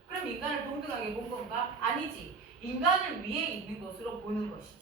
그럼 인간을 동등하게 본 건가? 아니지. 인간을 위해 있는 것으로 보는 것이지.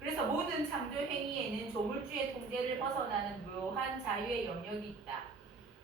그래서 모든 창조 행위에는 조물주의 통제를 벗어나는 묘한 자유의 영역이 있다.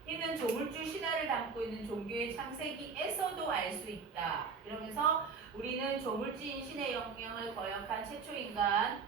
이는 조물주 신화를 담고 있는 종교의 창세기에서도 알 수 있다. 이러면서 우리는 조물주인 신의 영역을 거역한 최초 인간,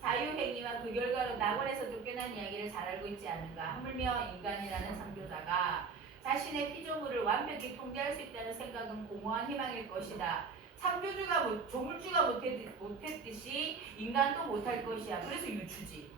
자유행위와 그 결과로 낙원에서 쫓겨난 이야기를 잘 알고 있지 않은가. 하물며 인간이라는 창조자가 자신의 피조물을 완벽히 통제할 수 있다는 생각은 공허한 희망일 것이다. 창조주가 조물주가 못했듯이 인간도 못할 것이야. 그래서 유추지.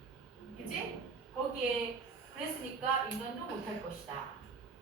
그치? 거기에 그랬으니까 인간도 못할 것이다.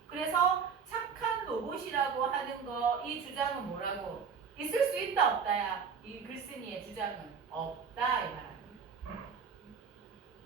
그래서 착한 로봇이라고 하는 거, 이 주장은 뭐라고? 있을 수 있다 없다야. 이 글쓴이의 주장은 없다 이 말이야.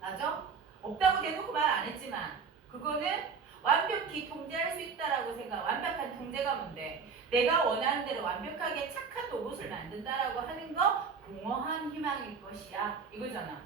맞아? 없다고 대놓고 말 안 했지만 그거는 완벽히 통제할 수 있다라고 생각. 완벽한 통제가 뭔데? 내가 원하는 대로 완벽하게 착한 로봇을 만든다라고 하는 거 공허한 희망일 것이야. 이거잖아.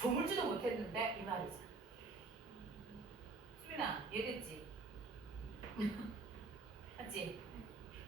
조물주도 못했는데 이 말이잖아. 수민아, 이해됐지? 맞지?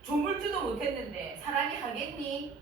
조물주도 못했는데 사람이 하겠니?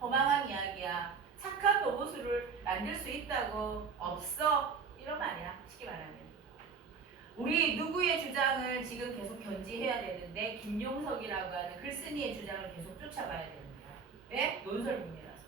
허망한 이야기야. 착한 로봇을 만들 수 있다고? 없어. 이런 말이야. 쉽게 말하면. 우리 누구의 주장을 지금 계속 견지해야 되는데 김용석이라고 하는 글쓴이의 주장을 계속 쫓아가야 되는 거야. 왜? 논설문이라서.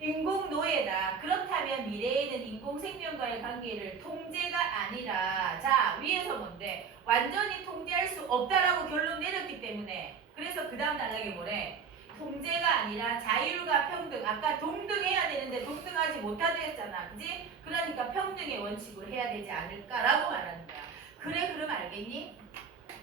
인공노예다. 그렇다면 미래에는 인공생명과의 관계를 통제가 아니라, 자, 위에서 뭔데? 완전히 통제할 수 없다라고 결론 내렸기 때문에, 그래서 그 다음 단락에 뭐래? 통제가 아니라 자율과 평등. 아까 동등해야 되는데 동등하지 못하다 했잖아. 그지? 그러니까 평등의 원칙으로 해야 되지 않을까라고 말하는 거야. 그래, 그럼 알겠니?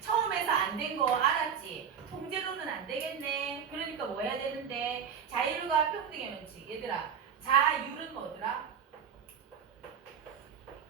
처음에서 안 된 거 알았지? 통제로는 안 되겠네. 그러니까 뭐 해야 되는데? 자율과 평등의 원칙. 얘들아, 자율은 뭐더라?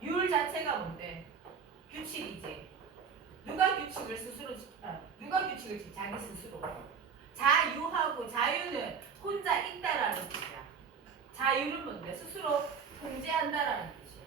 율 자체가 뭔데? 규칙이지. 누가 규칙을 스스로 지켜? 누가 규칙을 지켜? 자기 스스로. 자유하고 자유는 혼자 있다라는 뜻이야. 자유는 뭔데? 스스로 통제한다라는 뜻이야.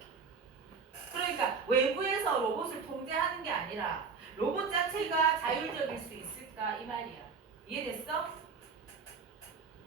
그러니까 외부에서 로봇을 통제하는 게 아니라 로봇 자체가 자율적일 수 있을까? 이 말이야. 이해됐어?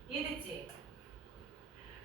이해됐지?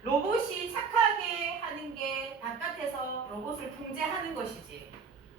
로봇이 착하게 하는 게 바깥에서 로봇을 통제하는 것이지.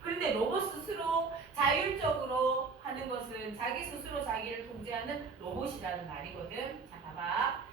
그런데 로봇 스스로 자율적으로 하는 것은 자기 스스로 자기를 통제하는 로봇이라는 말이거든. 자, 봐봐.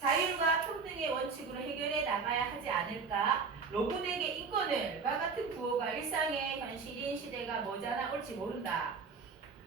자율과 평등의 원칙으로 해결해 나가야 하지 않을까? 로봇에게 인권을과 같은 구호가 일상의 현실인 시대가 뭐잖아 올지 모른다.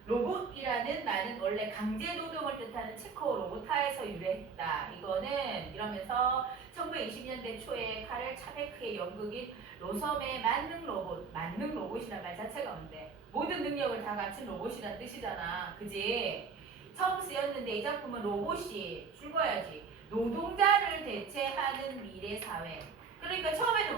로봇이라는 말은 원래 강제 노동을 뜻하는 체코 로보타에서 유래했다. 이거는 이러면서 1920년대 초에 카렐 차베크의 연극인 로섬의 만능 로봇이란 말 자체가 뭔데? 모든 능력을 다 갖춘 로봇이란 뜻이잖아. 그지? 처음 쓰였는데 이 작품은 로봇이 죽어야지. 노동자를 대체하는 미래 사회. 그러니까 처음에는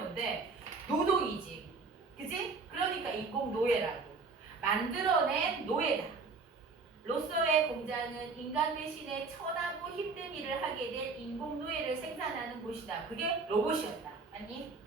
뭔데? 노동이지. 그지? 그러니까 인공 노예라고. 만들어낸 노예다. 로서의 공장은 인간 대신에 천하고 힘든 일을 하게 될 인공노예를 생산하는 곳이다. 그게 로봇이었다. 아니?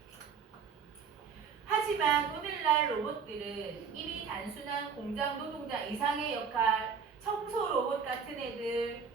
하지만 오늘날 로봇들은 이미 단순한 공장 노동자 이상의 역할, 청소 로봇 같은 애들,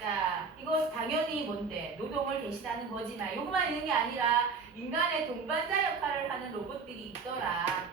자, 이거 당연히 뭔데? 노동을 대신하는 거지만 요것만 있는 게 아니라 인간의 동반자 역할을 하는 로봇들이 있더라.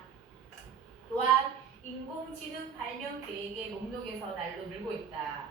또한 인공지능 발명 계획의 목록에서 날로 늘고 있다.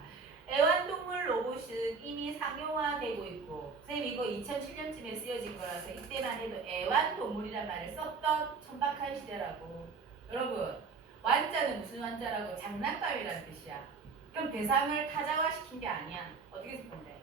애완동물 로봇은 이미 상용화되고 있고, 선생님 이거 2007년쯤에 쓰여진 거라서 이때만 해도 애완동물이란 말을 썼던 천박한 시대라고. 여러분, 완자는 무슨 완자라고? 장난감이라는 뜻이야. 그럼 대상을 타자화시킨 게 아니야. 어떻게 쓸 건데?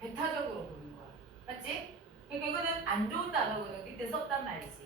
배타적으로 보는 거야. 맞지? 그러니까 이거는 안 좋은 단어거든. 이때 썼단 말이지.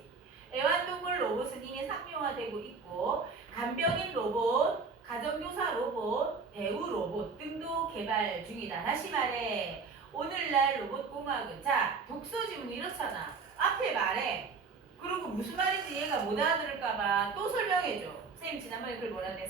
애완동물 로봇은 이미 상용화되고 있고, 간병인 로봇, 가정교사 로봇, 배우 로봇 등도 개발 중이다. 다시 말해, 오늘날 로봇공학은, 자, 독서지문 이렇잖아. 앞에 말해. 그리고 무슨 말인지 얘가 못 알아들을까봐 또 설명해줘. 선생님 지난번에 글 뭐라는데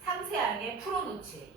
상세하게 풀어놓지.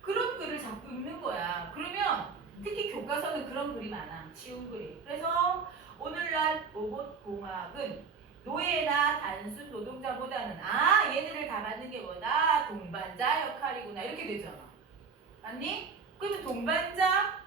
그런 글을 자꾸 읽는 거야. 그러면 특히 교과서는 그런 글이 많아. 쉬운 글이. 그래서 오늘날 로봇공학은 노예나 단순 노동자보다는 얘네를 다 받는 게 뭐다? 동반자 역할이구나. 이렇게 되잖아. 맞니? 그러면 동반자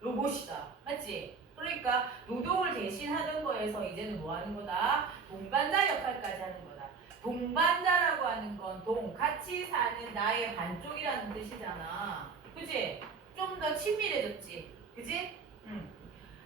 로봇이다. 맞지? 그러니까 노동을 대신하는 거에서 이제는 뭐 하는 거다? 동반자 역할까지 하는 거다. 동반자라고 하는 건 같이 사는 나의 반쪽이라는 뜻이잖아. 그치? 좀 더 친밀해졌지? 그치?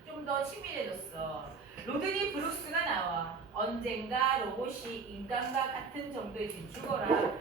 좀 더 친밀해졌어. 로드니 브룩스가 나와. 언젠가 로봇이 인간과 같은 정도에 진출거라.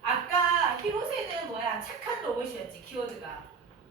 아까 히로세는 뭐야? 착한 로봇이었지. 키워드가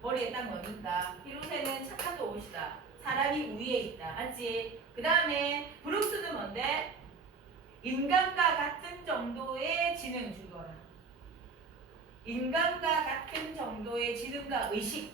머리에 딱 넣으니까 히로세는 착한 로봇이다. 사람이 우위에 있다. 맞지? 그 다음에 브룩스는 뭔데? 인간과 같은 정도의 지능 주거라. 인간과 같은 정도의 지능과 의식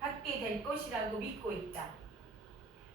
갖게 될 것이라고 믿고 있다.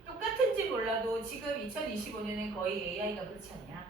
똑같은지 몰라도 지금 2025년엔 거의 AI가 그렇지 않냐?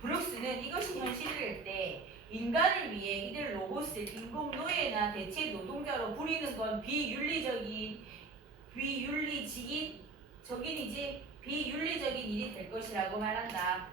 브룩스는 이것이 현실일 때 인간을 위해 이들 로봇을 인공노예나 대체 노동자로 부리는 건 비윤리적인 일이 될 것이라고 말한다.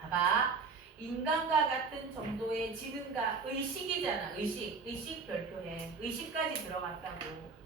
봐봐. 인간과 같은 정도의 지능과 의식이잖아. 의식 별표해. 의식까지 들어갔다고.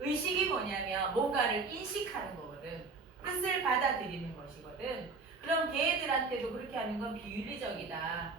의식이 뭐냐면 뭔가를 인식하는 거거든. 뜻을 받아들이는 것이거든. 그럼 걔네들한테도 그렇게 하는 건 비윤리적이다.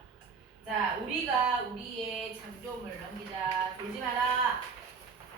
자, 우리가 우리의 장점을 넘기자. 졸지 마라.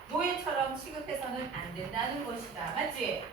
노예처럼 취급해서는 안 된다는 것이다. 맞지?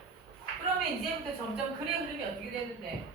그러면 이제부터 점점 글의 흐름이 어떻게 되는데?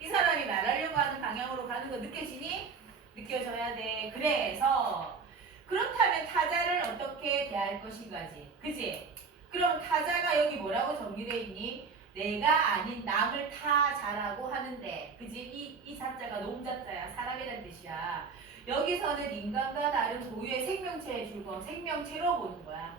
이 사람이 말하려고 하는 방향으로 가는 거 느껴지니? 느껴져야 돼. 그래서 그렇다면 타자를 어떻게 대할 것인가지. 그치? 그럼 타자가 여기 뭐라고 정리되어 있니? 내가 아닌 남을 타자라고 하는데, 그치? 이 자자가 놈자자야. 사람이란 뜻이야. 여기서는 인간과 다른 고유의 생명체의 줄거 생명체로 보는 거야.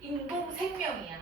인공 생명이야.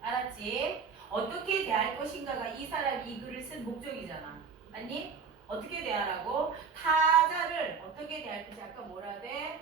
알았지? 어떻게 대할 것인가가 이 사람이 이 글을 쓴 목적이잖아. 아니? 어떻게 대하라고? 타자를 어떻게 대할 것이 아까 뭐라 돼?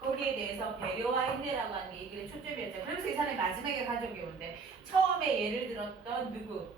거기에 대해서 배려와 인내라고 하는 게 이 글의 초점이었죠. 그래서 이 사람이 마지막에 가져온 게 뭔데? 처음에 예를 들었던 누구?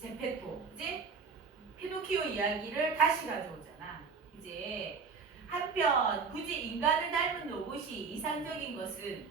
제페토. 그지? 피노키오 이야기를 다시 가져오잖아. 이제 한편 굳이 인간을 닮은 로봇이 이상적인 것은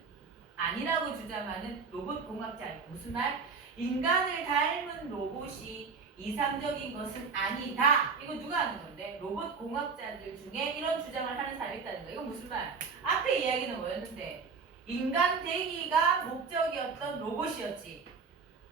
아니라고 주장하는 로봇 공학자. 무슨 말? 인간을 닮은 로봇이 이상적인 것은 아니다. 이거 누가 하는 건데? 로봇 공학자들 중에 이런 주장을 하는 사람이 있다는 거야. 이건 무슨 말? 앞에 이야기는 뭐였는데? 인간 되기가 목적이었던 로봇이었지.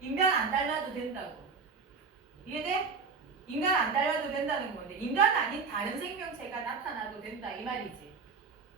인간 안 닮아도 된다고. 이해돼? 인간 안 닮아도 된다는 건데 인간 아닌 다른 생명체가 나타나도 된다 이 말이지.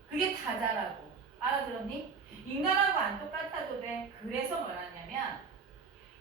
그게 타자라고. 알아들었니? 인간하고 안 똑같아도 돼. 그래서 뭐라냐면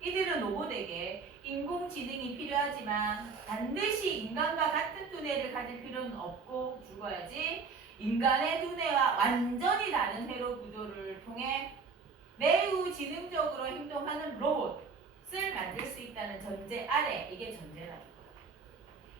이들은 로봇에게 인공지능이 필요하지만 반드시 인간과 같은 두뇌를 가질 필요는 없고 죽어야지 인간의 두뇌와 완전히 다른 회로 구조를 통해 매우 지능적으로 행동하는 로봇을 만들 수 있다는 전제 아래. 이게 전제라고.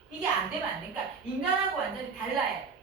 이게 안 되면 안 돼. 그러니까 인간하고 완전히 달라야 돼.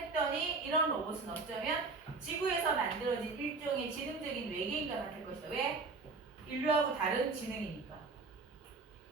했더니 이런 로봇은 어쩌면 지구에서 만들어진 일종의 지능적인 외계인과 같을 것이다. 왜? 인류하고 다른 지능이니까.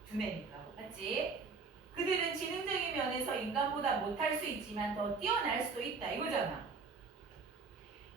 두뇌니까. 맞지? 그들은 지능적인 면에서 인간보다 못할 수 있지만 더 뛰어날 수도 있다. 이거잖아.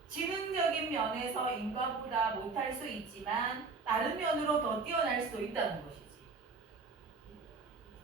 지능적인 면에서 인간보다 못할 수 있지만 다른 면으로 더 뛰어날 수도 있다는 것이지.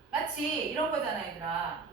마치 이런 거잖아, 얘들아.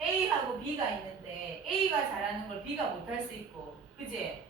A하고 B가 있는데 A가 잘하는 걸 B가 못할 수 있고, 그지?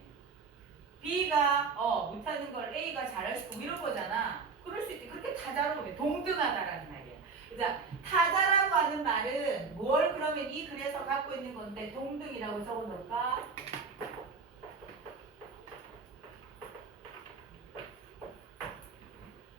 B가 못하는 걸 A가 잘할 수 있고 이런 거잖아. 그럴 수 있지. 그렇게 타자로 동등하다라는 말이야. 그러니까 타자라고 하는 말은 뭘 그러면 이 글에서 갖고 있는 건데 동등이라고 적어놓을까?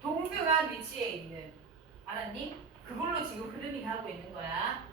동등한 위치에 있는, 알았니? 그걸로 지금 흐름이 가고 있는 거야.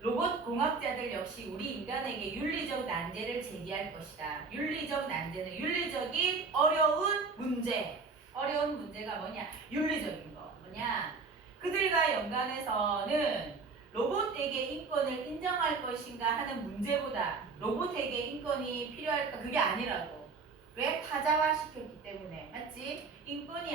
로봇 공학자들 역시 우리 인간에게 윤리적 난제를 제기할 것이다. 윤리적 난제는 윤리적인 어려운 문제. 어려운 문제가 뭐냐? 윤리적인 거. 뭐냐? 그들과 연관해서는 로봇에게 인권을 인정할 것인가 하는 문제보다 로봇에게 인권이 필요할까? 그게 아니라고. 왜? 타자화 시켰기 때문에. 맞지? 인권이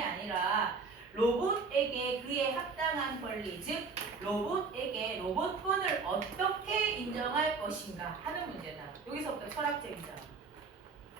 아니라 로봇에게 그에 합당한 권리, 즉 로봇에게 로봇권을 어떻게 인정할 것인가 하는 문제다. 여기서부터 철학적이잖아.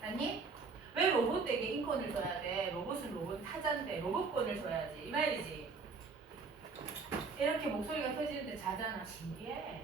아니? 왜 로봇에게 인권을 줘야 돼? 로봇은 로봇 타자인데 로봇권을 줘야지. 이 말이지. 이렇게 목소리가 터지는데 자잖아. 신기해.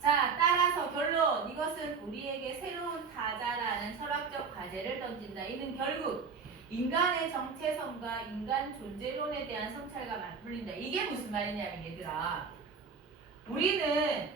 자, 따라서 결론. 이것은 우리에게 새로운 타자라는 철학적 과제를 던진다. 이는 결국 인간의 정체성과 인간 존재론에 대한 성찰과 맞물린다. 이게 무슨 말이냐면 얘들아, 우리는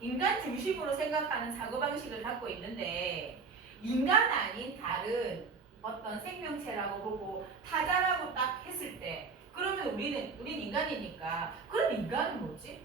인간 중심으로 생각하는 사고방식을 갖고 있는데 인간 아닌 다른 어떤 생명체라고 보고 타자라고 딱 했을 때 그러면 우린 인간이니까 그럼 인간은 뭐지?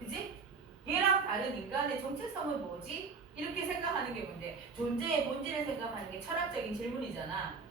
그지? 얘랑 다른 인간의 정체성은 뭐지? 이렇게 생각하는 게 뭔데? 존재의 본질을 생각하는 게 철학적인 질문이잖아.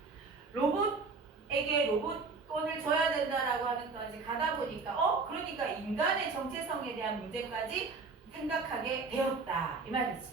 로봇에게 로봇권을 줘야 된다라고 하는 까지 가다 보니까 그러니까 인간의 정체성에 대한 문제까지 생각하게 되었다 이 말이지.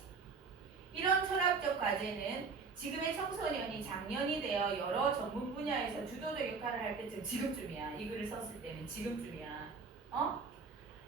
이런 철학적 과제는 지금의 청소년이 장년이 되어 여러 전문 분야에서 주도적 역할을 할 때쯤 지금쯤이야. 이 글을 썼을 때는 지금쯤이야.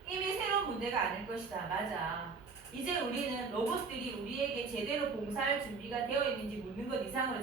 이미 새로운 문제가 아닐 것이다. 맞아. 이제 우리는 로봇들이 우리에게 제대로 봉사할 준비가 되어 있는지 묻는 것 이상으로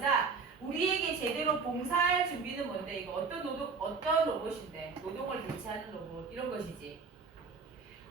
우리에게 제대로 봉사할 준비는 뭔데? 이거 어떤 로봇인데? 노동을 대체하는 로봇 이런 것이지.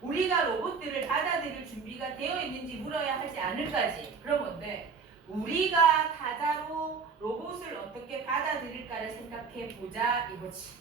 우리가 로봇들을 받아들일 준비가 되어 있는지 물어야 하지 않을까지. 그럼 뭔데? 우리가 타자로 로봇을 어떻게 받아들일까를 생각해 보자 이거지.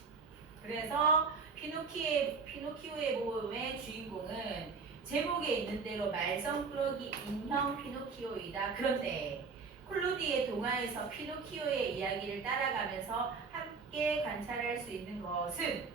그래서 피노키오의 모험의 주인공은 제목에 있는 대로 말썽꾸러기 인형 피노키오이다. 그런데 클로디의 동화에서 피노키오의 이야기를 따라가면서 함께 관찰할 수 있는 것은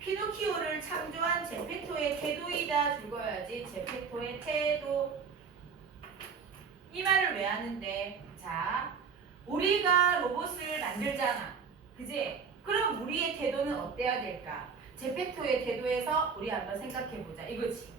피노키오를 창조한 제페토의 태도이다. 죽어야지. 제페토의 태도. 이 말을 왜 하는데? 자, 우리가 로봇을 만들잖아. 그지? 그럼 우리의 태도는 어때야 될까? 제페토의 태도에서 우리 한번 생각해보자. 이거지.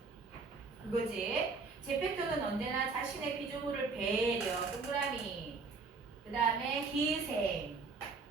그거지. 제페토는 언제나 자신의 피조물을 배려, 동그라미, 그 다음에 희생,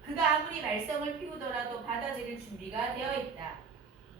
그가 아무리 말썽을 피우더라도 받아들일 준비가 되어 있다.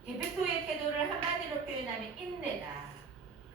제페토의 태도를 한마디로 표현하면 인내다.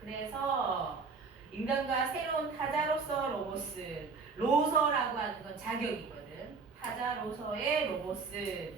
그래서 인간과 새로운 타자로서 로봇은, 로서라고 하는 건 자격이거든. 타자로서의 로봇은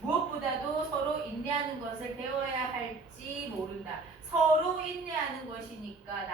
무엇보다도 서로 인내하는 것을 배워야 할지 모른다. 서로 인내하는 것이니까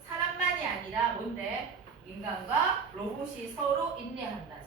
사람만이 아니라 뭔데? 인간과 로봇이 서로 인내한다잖아.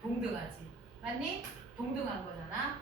동등하지. 맞니? 동등한 거잖아.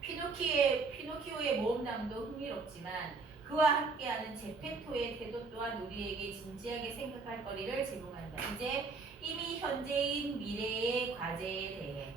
피노키오의 모험담도 흥미롭지만 그와 함께하는 제페토의 태도 또한 우리에게 진지하게 생각할 거리를 제공한다. 이제 이미 현재인 미래의 과제에 대해.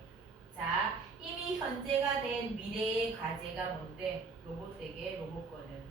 자, 이미 현재가 된 미래의 과제가 뭔데? 로봇에게 로봇권을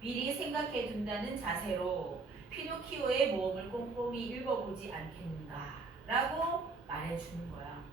미리 생각해 둔다는 자세로 피노키오의 모험을 꼼꼼히 읽어보지 않겠는가 라고 말해주는 거야.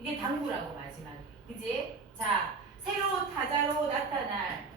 이게 당부라고 마지막에. 그지? 자, 새로운 타자로 나타날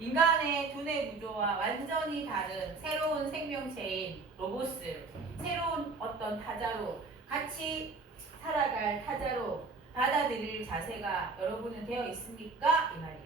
인간의 두뇌 구조와 완전히 다른 새로운 생명체인 로봇을 새로운 어떤 타자로 같이 살아갈 타자로 받아들일 자세가 여러분은 되어 있습니까? 이 말이야.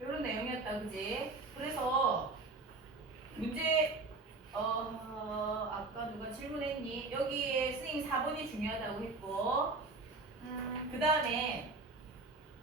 이런 내용이었다, 그지? 그래서 문제 아까 누가 질문했니? 여기에 선생님 4번이 중요하다고 했고 그 다음에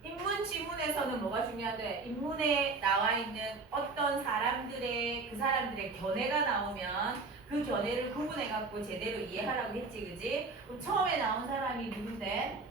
인문 지문에서는 뭐가 중요하대? 인문에 나와 있는 어떤 사람들의 그 사람들의 견해가 나오면 그 견해를 구분해 갖고 제대로 이해하라고 했지, 그지? 그럼 처음에 나온 사람이 누군데?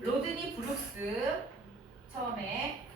로드니 브룩스. 처음에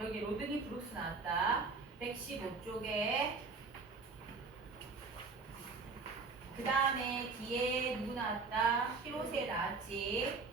여기 로드니 브룩스 나왔다. 115쪽에 그 다음에 뒤에 누구 나왔다? 히로세 나왔지.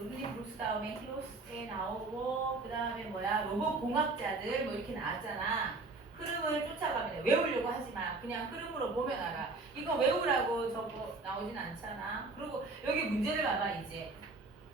로드니 브룩스 다음에 히로세 나오고 그 다음에 뭐야? 로봇 공학자들 뭐 이렇게 나왔잖아. 흐름을 쫓아가면 돼. 외우려고 하지 마. 그냥 흐름으로 보면 알아. 이거 외우라고 저거 나오진 않잖아. 그리고 여기 문제를 봐봐 이제.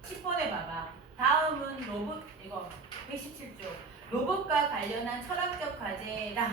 10번에 봐봐. 다음은 로봇 이거 117쪽. 로봇과 관련한 철학적 과제다.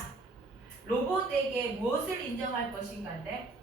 로봇에게 무엇을 인정할 것인가인데?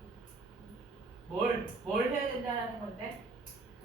뭘 해야 된다라는 건데?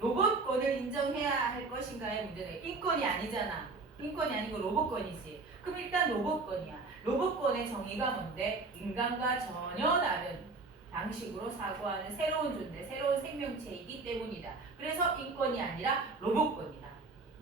로봇권을 인정해야 할 것인가의 문제네. 인권이 아니잖아. 인권이 아니고 로봇권이지. 그럼 일단 로봇권이야. 로봇권의 정의가 뭔데? 인간과 전혀 다른 방식으로 사고하는 새로운 존재, 새로운 생명체이기 때문이다. 그래서 인권이 아니라 로봇권이다.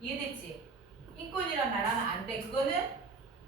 이해됐지? 인권이란 말하면 안 돼. 그거는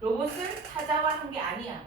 로봇을 타자화한 게 아니야.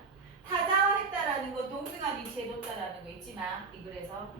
타자화했다라는 거 동등한 위치에 뒀다라는 거 있지만 이 글에서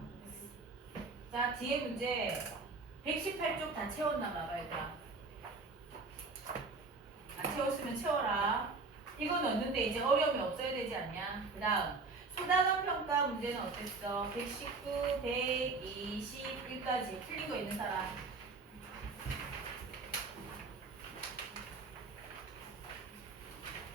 자 뒤에 문제 118쪽 다 채웠나 봐봐 얘들아. 안 채웠으면 채워라. 이거 넣는데 이제 어려움이 없어야 되지 않냐? 그 다음 소단원 평가 문제는 어땠어? 119, 121까지 틀린 거 있는 사람?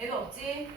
애도 없지?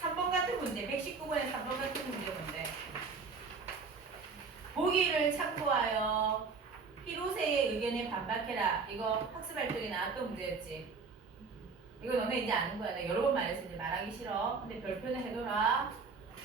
3번 같은 문제, 119번에 3번 같은 문제 뭔데? 보기를 참고하여 히로세의 의견에 반박해라. 이거 학습활동에 나왔던 문제였지? 이거 너네 이제 아는 거야. 내가 여러 번 말해서 이제 말하기 싫어. 근데 별표는 해둬라.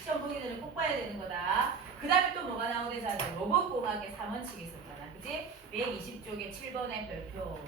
시험 보기 전에 꼭 봐야 되는 거다. 그 다음에 또 뭐가 나오대잖아. 로봇공학의 3원칙이 있었잖아. 그지? 120쪽에 7번의 별표.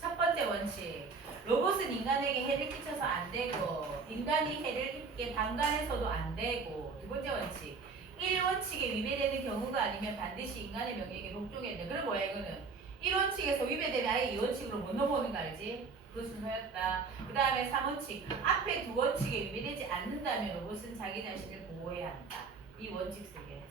첫 번째 원칙. 로봇은 인간에게 해를 끼쳐서 안 되고 인간이 해를 입게 방관해서도 안 되고. 두 번째 원칙. 1원칙에 위배되는 경우가 아니면 반드시 인간의 명예에게 복종해야 돼. 그럼 뭐야 이거는? 1원칙에서 위배되면 아예 2원칙으로 못 넘어오는 거 알지? 그 순서였다. 그 다음에 3원칙. 앞에 두 원칙에 위배되지 않는다면 로봇은 자기 자신을 보호해야 한다. 이 원칙 속에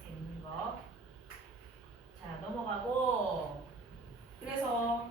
생긴 거. 자 넘어가고. 그래서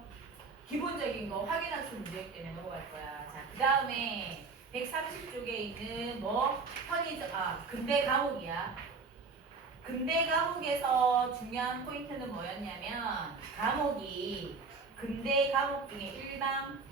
기본적인 거 확인학습 문제이기 때문에 넘어갈 거야. 자 그 다음에 130쪽에 있는 뭐 편의점 근대 과목이야. 근대 과목에서 중요한 포인트는 뭐였냐면 과목이 근대 과목 중에 일반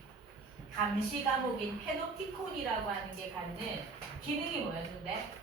감시 과목인 페노티콘이라고 하는 게 갖는 기능이 뭐였는데?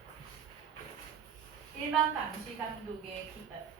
일반 감시 감독의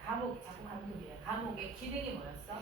과목 자꾸 감독이래. 과목의 기능이 뭐였어?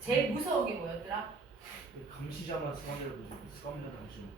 제일 무서운 게 뭐였더라? 감시자만 수감자를 당시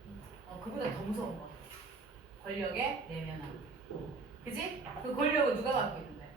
그보다 더 무서운 거. 권력의 내면함. 그지? 그 권력을 누가 갖고 있는데?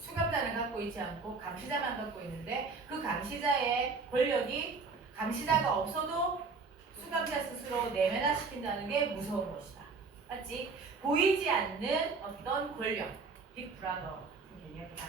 수감자는 갖고 있지 않고 감시자만 갖고 있는데 그 감시자의 권력이 감시자가 없어도 수감자 스스로 내면화시킨다는 게 무서운 것이다. 맞지? 보이지 않는 어떤 권력. 빅브라더 개념이다.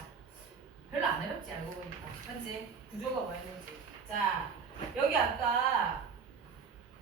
별로 안 어렵지 알고 보니까. 맞지? 구조가 뭐였는지. 자 여기 아까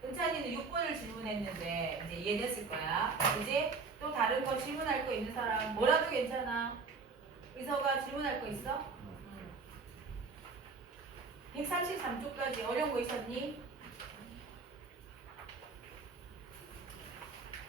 은찬이는 6번을 질문했는데 이제 이해됐을 거야. 이제 또 다른 거 질문할 거 있는 사람 뭐라도 괜찮아. 의서가 질문할 거 있어? 133쪽까지 어려운 거 있었니?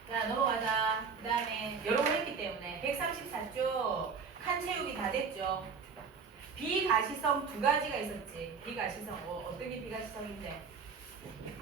자 넘어가자. 그 다음에 여러 번 했기 때문에 134쪽 칸 채우기 다 됐죠. 비가시성 두 가지가 있었지. 비가시성 어떤 게 비가시성인데?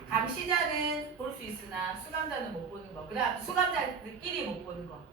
감시자는 볼 수 있으나 수감자는 못 보는 거. 그 다음 수감자들끼리 못 보는 거.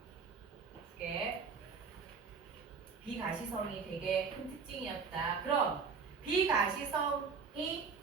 이게 비가시성이 되게 큰 특징이었다. 그럼 비가시성이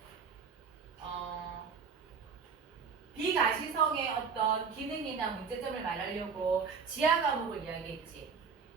비가시성의 어떤 기능이나 문제점을 말하려고 지하 과목을 이야기했지.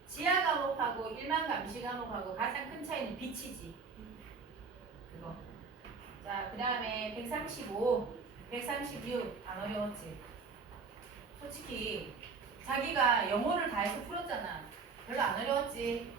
지하 과목하고 일반 감시 과목하고 가장 큰 차이는 빛이지. 그거. 자, 그 다음에 135, 136 안 어려웠지. 솔직히 자기가 영어를 다 해서 풀었잖아. 별로 안 어려웠지.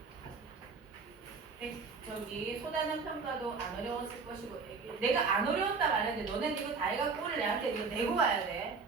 저기 소단원 평가도 안 어려웠을 것이고, 내가 안 어려웠다 말했는데 너네는 이거 다 해갖고 오늘 내한테 이거 내고 가야 돼.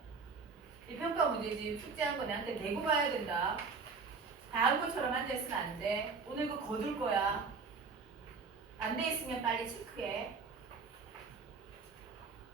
이 평가 문제지. 숙제한 거 내한테 내고 가야 된다. 다 한 것처럼 앉아있으면 안 돼. 오늘 이거 거둘 거야. 안 돼 있으면 빨리 체크해.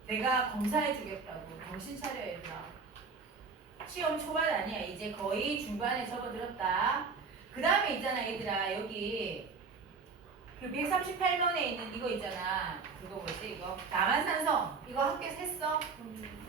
내가 검사해 주겠다고. 정신 차려 얘들아. 시험 초반 아니야. 이제 거의 중반에 접어들었다. 그 다음에 있잖아 얘들아. 여기 그 138번에 있는 이거 있잖아. 그거 뭐지 이거? 남한산성. 이거 학교 했어?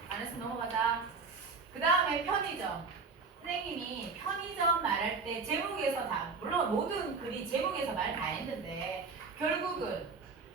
안 해서 넘어가자. 그 다음에 편의점. 선생님이 편의점 말할 때 제목에서 다, 물론 모든 글이 제목에서 말 다 했는데 결국은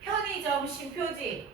편의점 신표지.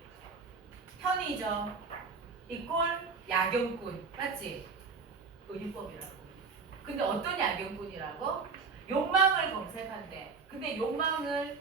편의점 이꼴 야경꾼. 맞지? 의리법이라고. 근데 어떤 야경꾼이라고? 욕망을 검색한대. 근데 욕망을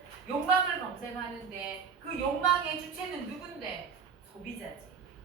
검색하는데 그 욕망의 주체는 누군데? 소비자지.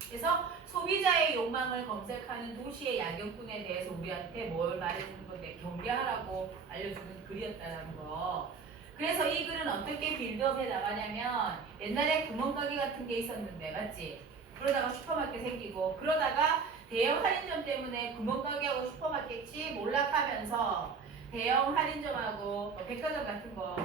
그래서 소비자의 욕망을 검색하는 도시의 야경꾼에 대해서 우리한테 뭘 말해주는 건데 경계하라고 알려주는 글이었다는 거. 그래서 이 글은 어떻게 빌드업해 나가냐면 옛날에 구멍가게 같은 게 있었는데 맞지? 그러다가 슈퍼마켓 생기고 그러다가 대형 할인점 때문에 구멍가게하고 슈퍼마켓이 몰락하면서 대형 할인점하고 백화점 같은 거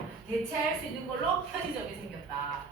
대체할 수 있는 걸로 편의점이 생겼다.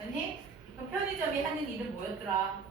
아니? 그 편의점이 하는 일은 뭐였더라?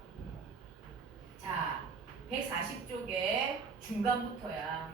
자, 140쪽의 중간부터야.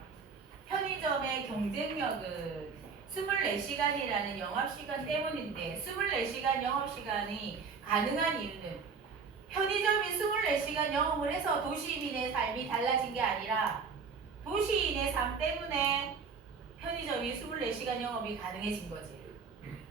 편의점의 경쟁력은 24시간이라는 영업시간 때문인데 24시간 영업시간이 가능한 이유는 편의점이 24시간 영업을 해서 도시인의 삶이 달라진 게 아니라 도시인의 삶 때문에 편의점이 24시간 영업이 가능해진 거지.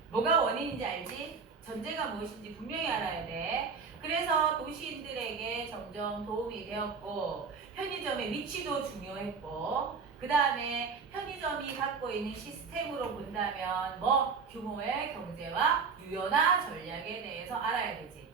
뭐가 원인인지 알지? 전제가 무엇인지 분명히 알아야 돼. 그래서 도시인들에게 점점 도움이 되었고 편의점의 위치도 중요했고 그 다음에 편의점이 갖고 있는 시스템으로 본다면 뭐 규모의 경제와 유연화 전략에 대해서 알아야 되지.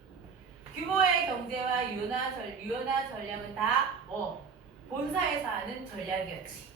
규모의 경제와 유연화 전략은 다 뭐 본사에서 하는 전략이었지.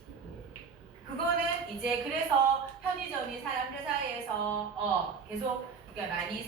그거는 이제 그래서 편의점이 사람들 사이에서 계속 그러니까 많이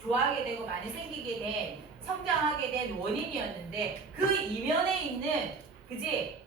좋아하게 되고 많이 생기게 된 성장하게 된 원인이었는데 그 이면에 있는 그지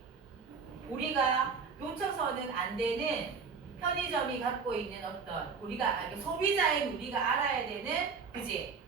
우리가 놓쳐서는 안 되는 편의점이 갖고 있는 어떤 우리가 소비자인 우리가 알아야 되는 그지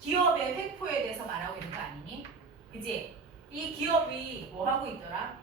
기업의 횡포에 대해서 말하고 있는 거 아니니? 그지 이 기업이 뭐 하고 있더라?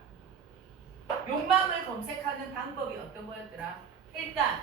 욕망을 검색하는 방법이 어떤 거였더라? 일단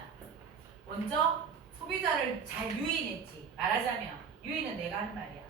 먼저 소비자를 잘 유인했지. 말하자면 유인은 내가 하는 말이야.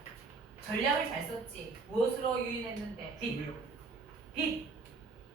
전략을 잘 썼지. 무엇으로 유인했는데?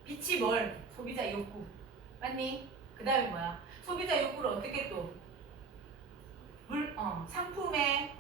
빛이 뭘? 소비자 욕구. 맞니? 그 다음에 뭐야? 소비자 욕구를 어떻게 또 상품에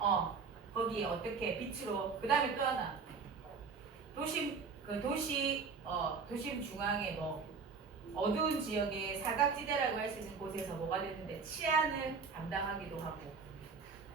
거기에 어떻게 빛으로 그 다음에 또 하나 도심 중앙에 뭐 어두운 지역의 사각지대라고 할 수 있는 곳에서 뭐가 되는데 치안을 담당하기도 하고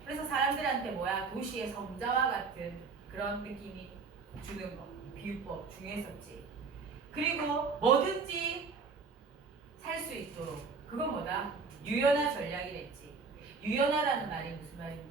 그래서 사람들한테 뭐야 도시의 성자와 같은 그런 느낌이 주는 거 비유법 중요했었지. 그리고 뭐든지 살 수 있도록 그건 뭐다? 유연화 전략이랬지. 유연화라는 말이 무슨 말인데?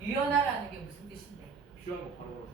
유연화라는 게 무슨 뜻인데? 필요한 거 바로 걸어서.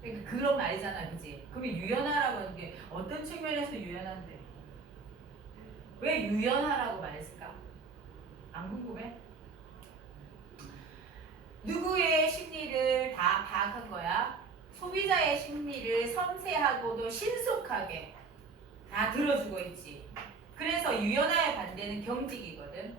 그러니까 그런 말이잖아, 그지? 그러면 유연하라고 하는 게 어떤 측면에서 유연한데? 왜 유연하라고 말했을까? 안 궁금해? 누구의 심리를 다 파악한 거야? 소비자의 심리를 섬세하고도 신속하게 다 들어주고 있지. 그래서 유연화의 반대는 경직이거든.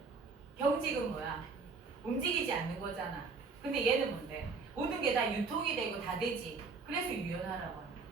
경직은 뭐야? 움직이지 않는 거잖아. 근데 얘는 뭔데? 모든 게 다 유통이 되고 다 되지. 그래서 유연하라고 하는 거야.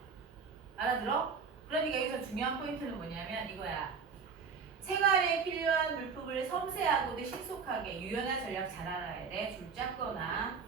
알아들어? 그러니까 여기서 중요한 포인트는 뭐냐면 이거야. 생활에 필요한 물품을 섬세하고도 신속하게 유연한 전략 잘 알아야 돼. 줄 짰거나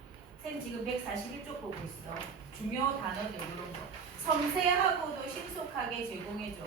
쌤 지금 141쪽 보고 있어. 중요 단어들 이런 거. 섬세하고도 신속하게 제공해줘.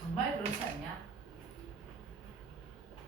정말 그렇지 않냐?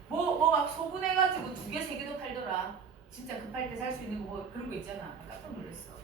뭐 막 소분해가지고 2개, 3개도 팔더라. 진짜 급할 때 살 수 있는 거 뭐 그런 거 있잖아. 깜짝 놀랐어.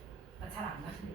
나 잘 안 가는데.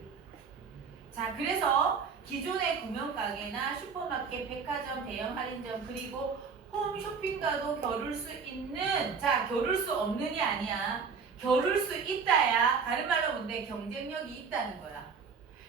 자, 그래서 기존의 구명가게나 슈퍼마켓, 백화점, 대형 할인점 그리고 홈쇼핑과도 겨룰 수 있는, 자, 겨룰 수 없는이 아니야. 겨룰 수 있다야. 다른 말로 뭔데? 경쟁력이 있다는 거야.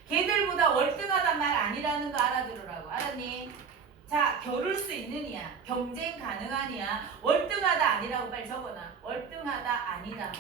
걔들보다 월등하단 말 아니라는 거 알아들으라고. 알았니? 자, 겨룰 수 있느냐, 경쟁 가능하냐, 월등하다 아니라고 빨리 적어놔. 월등하다 아니다.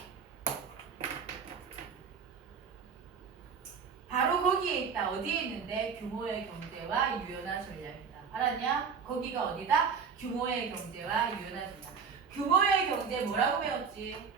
바로 거기에 있다. 어디에 있는데? 규모의 경제와 유연한 전략이다. 알았냐? 거기가 어디다? 규모의 경제와 유연한 전략. 규모의 경제 뭐라고 배웠지?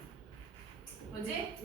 뭐지?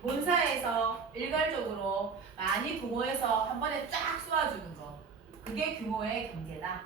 본사에서 일괄적으로 많이 부모해서 한 번에 쫙 쏘아주는 거. 그게 규모의 경제다.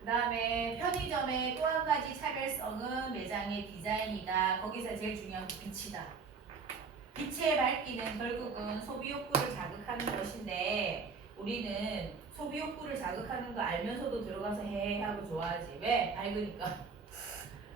그 다음에 편의점의 또 한 가지 차별성은 매장의 디자인이다. 거기서 제일 중요한 건 빛이다. 빛의 밝기는 결국은 소비 욕구를 자극하는 것인데 우리는 소비 욕구를 자극하는 거 알면서도 들어가서 헤헤 하고 좋아하지. 왜? 밝으니까.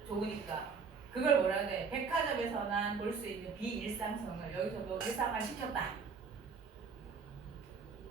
좋으니까. 그걸 뭐라 해? 백화점에서만 볼 수 있는 비일상성을 여기서도 일상화 시켰다.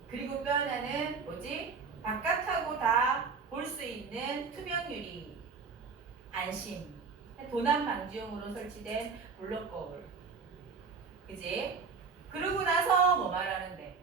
그리고 또 하나는 뭐지? 바깥하고 다 볼 수 있는 투명 유리, 안심, 도난 방지용으로 설치된 블록 거울, 그지? 그러고 나서 뭐 말하는데?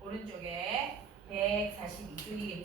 오른쪽에 142쪽이겠지.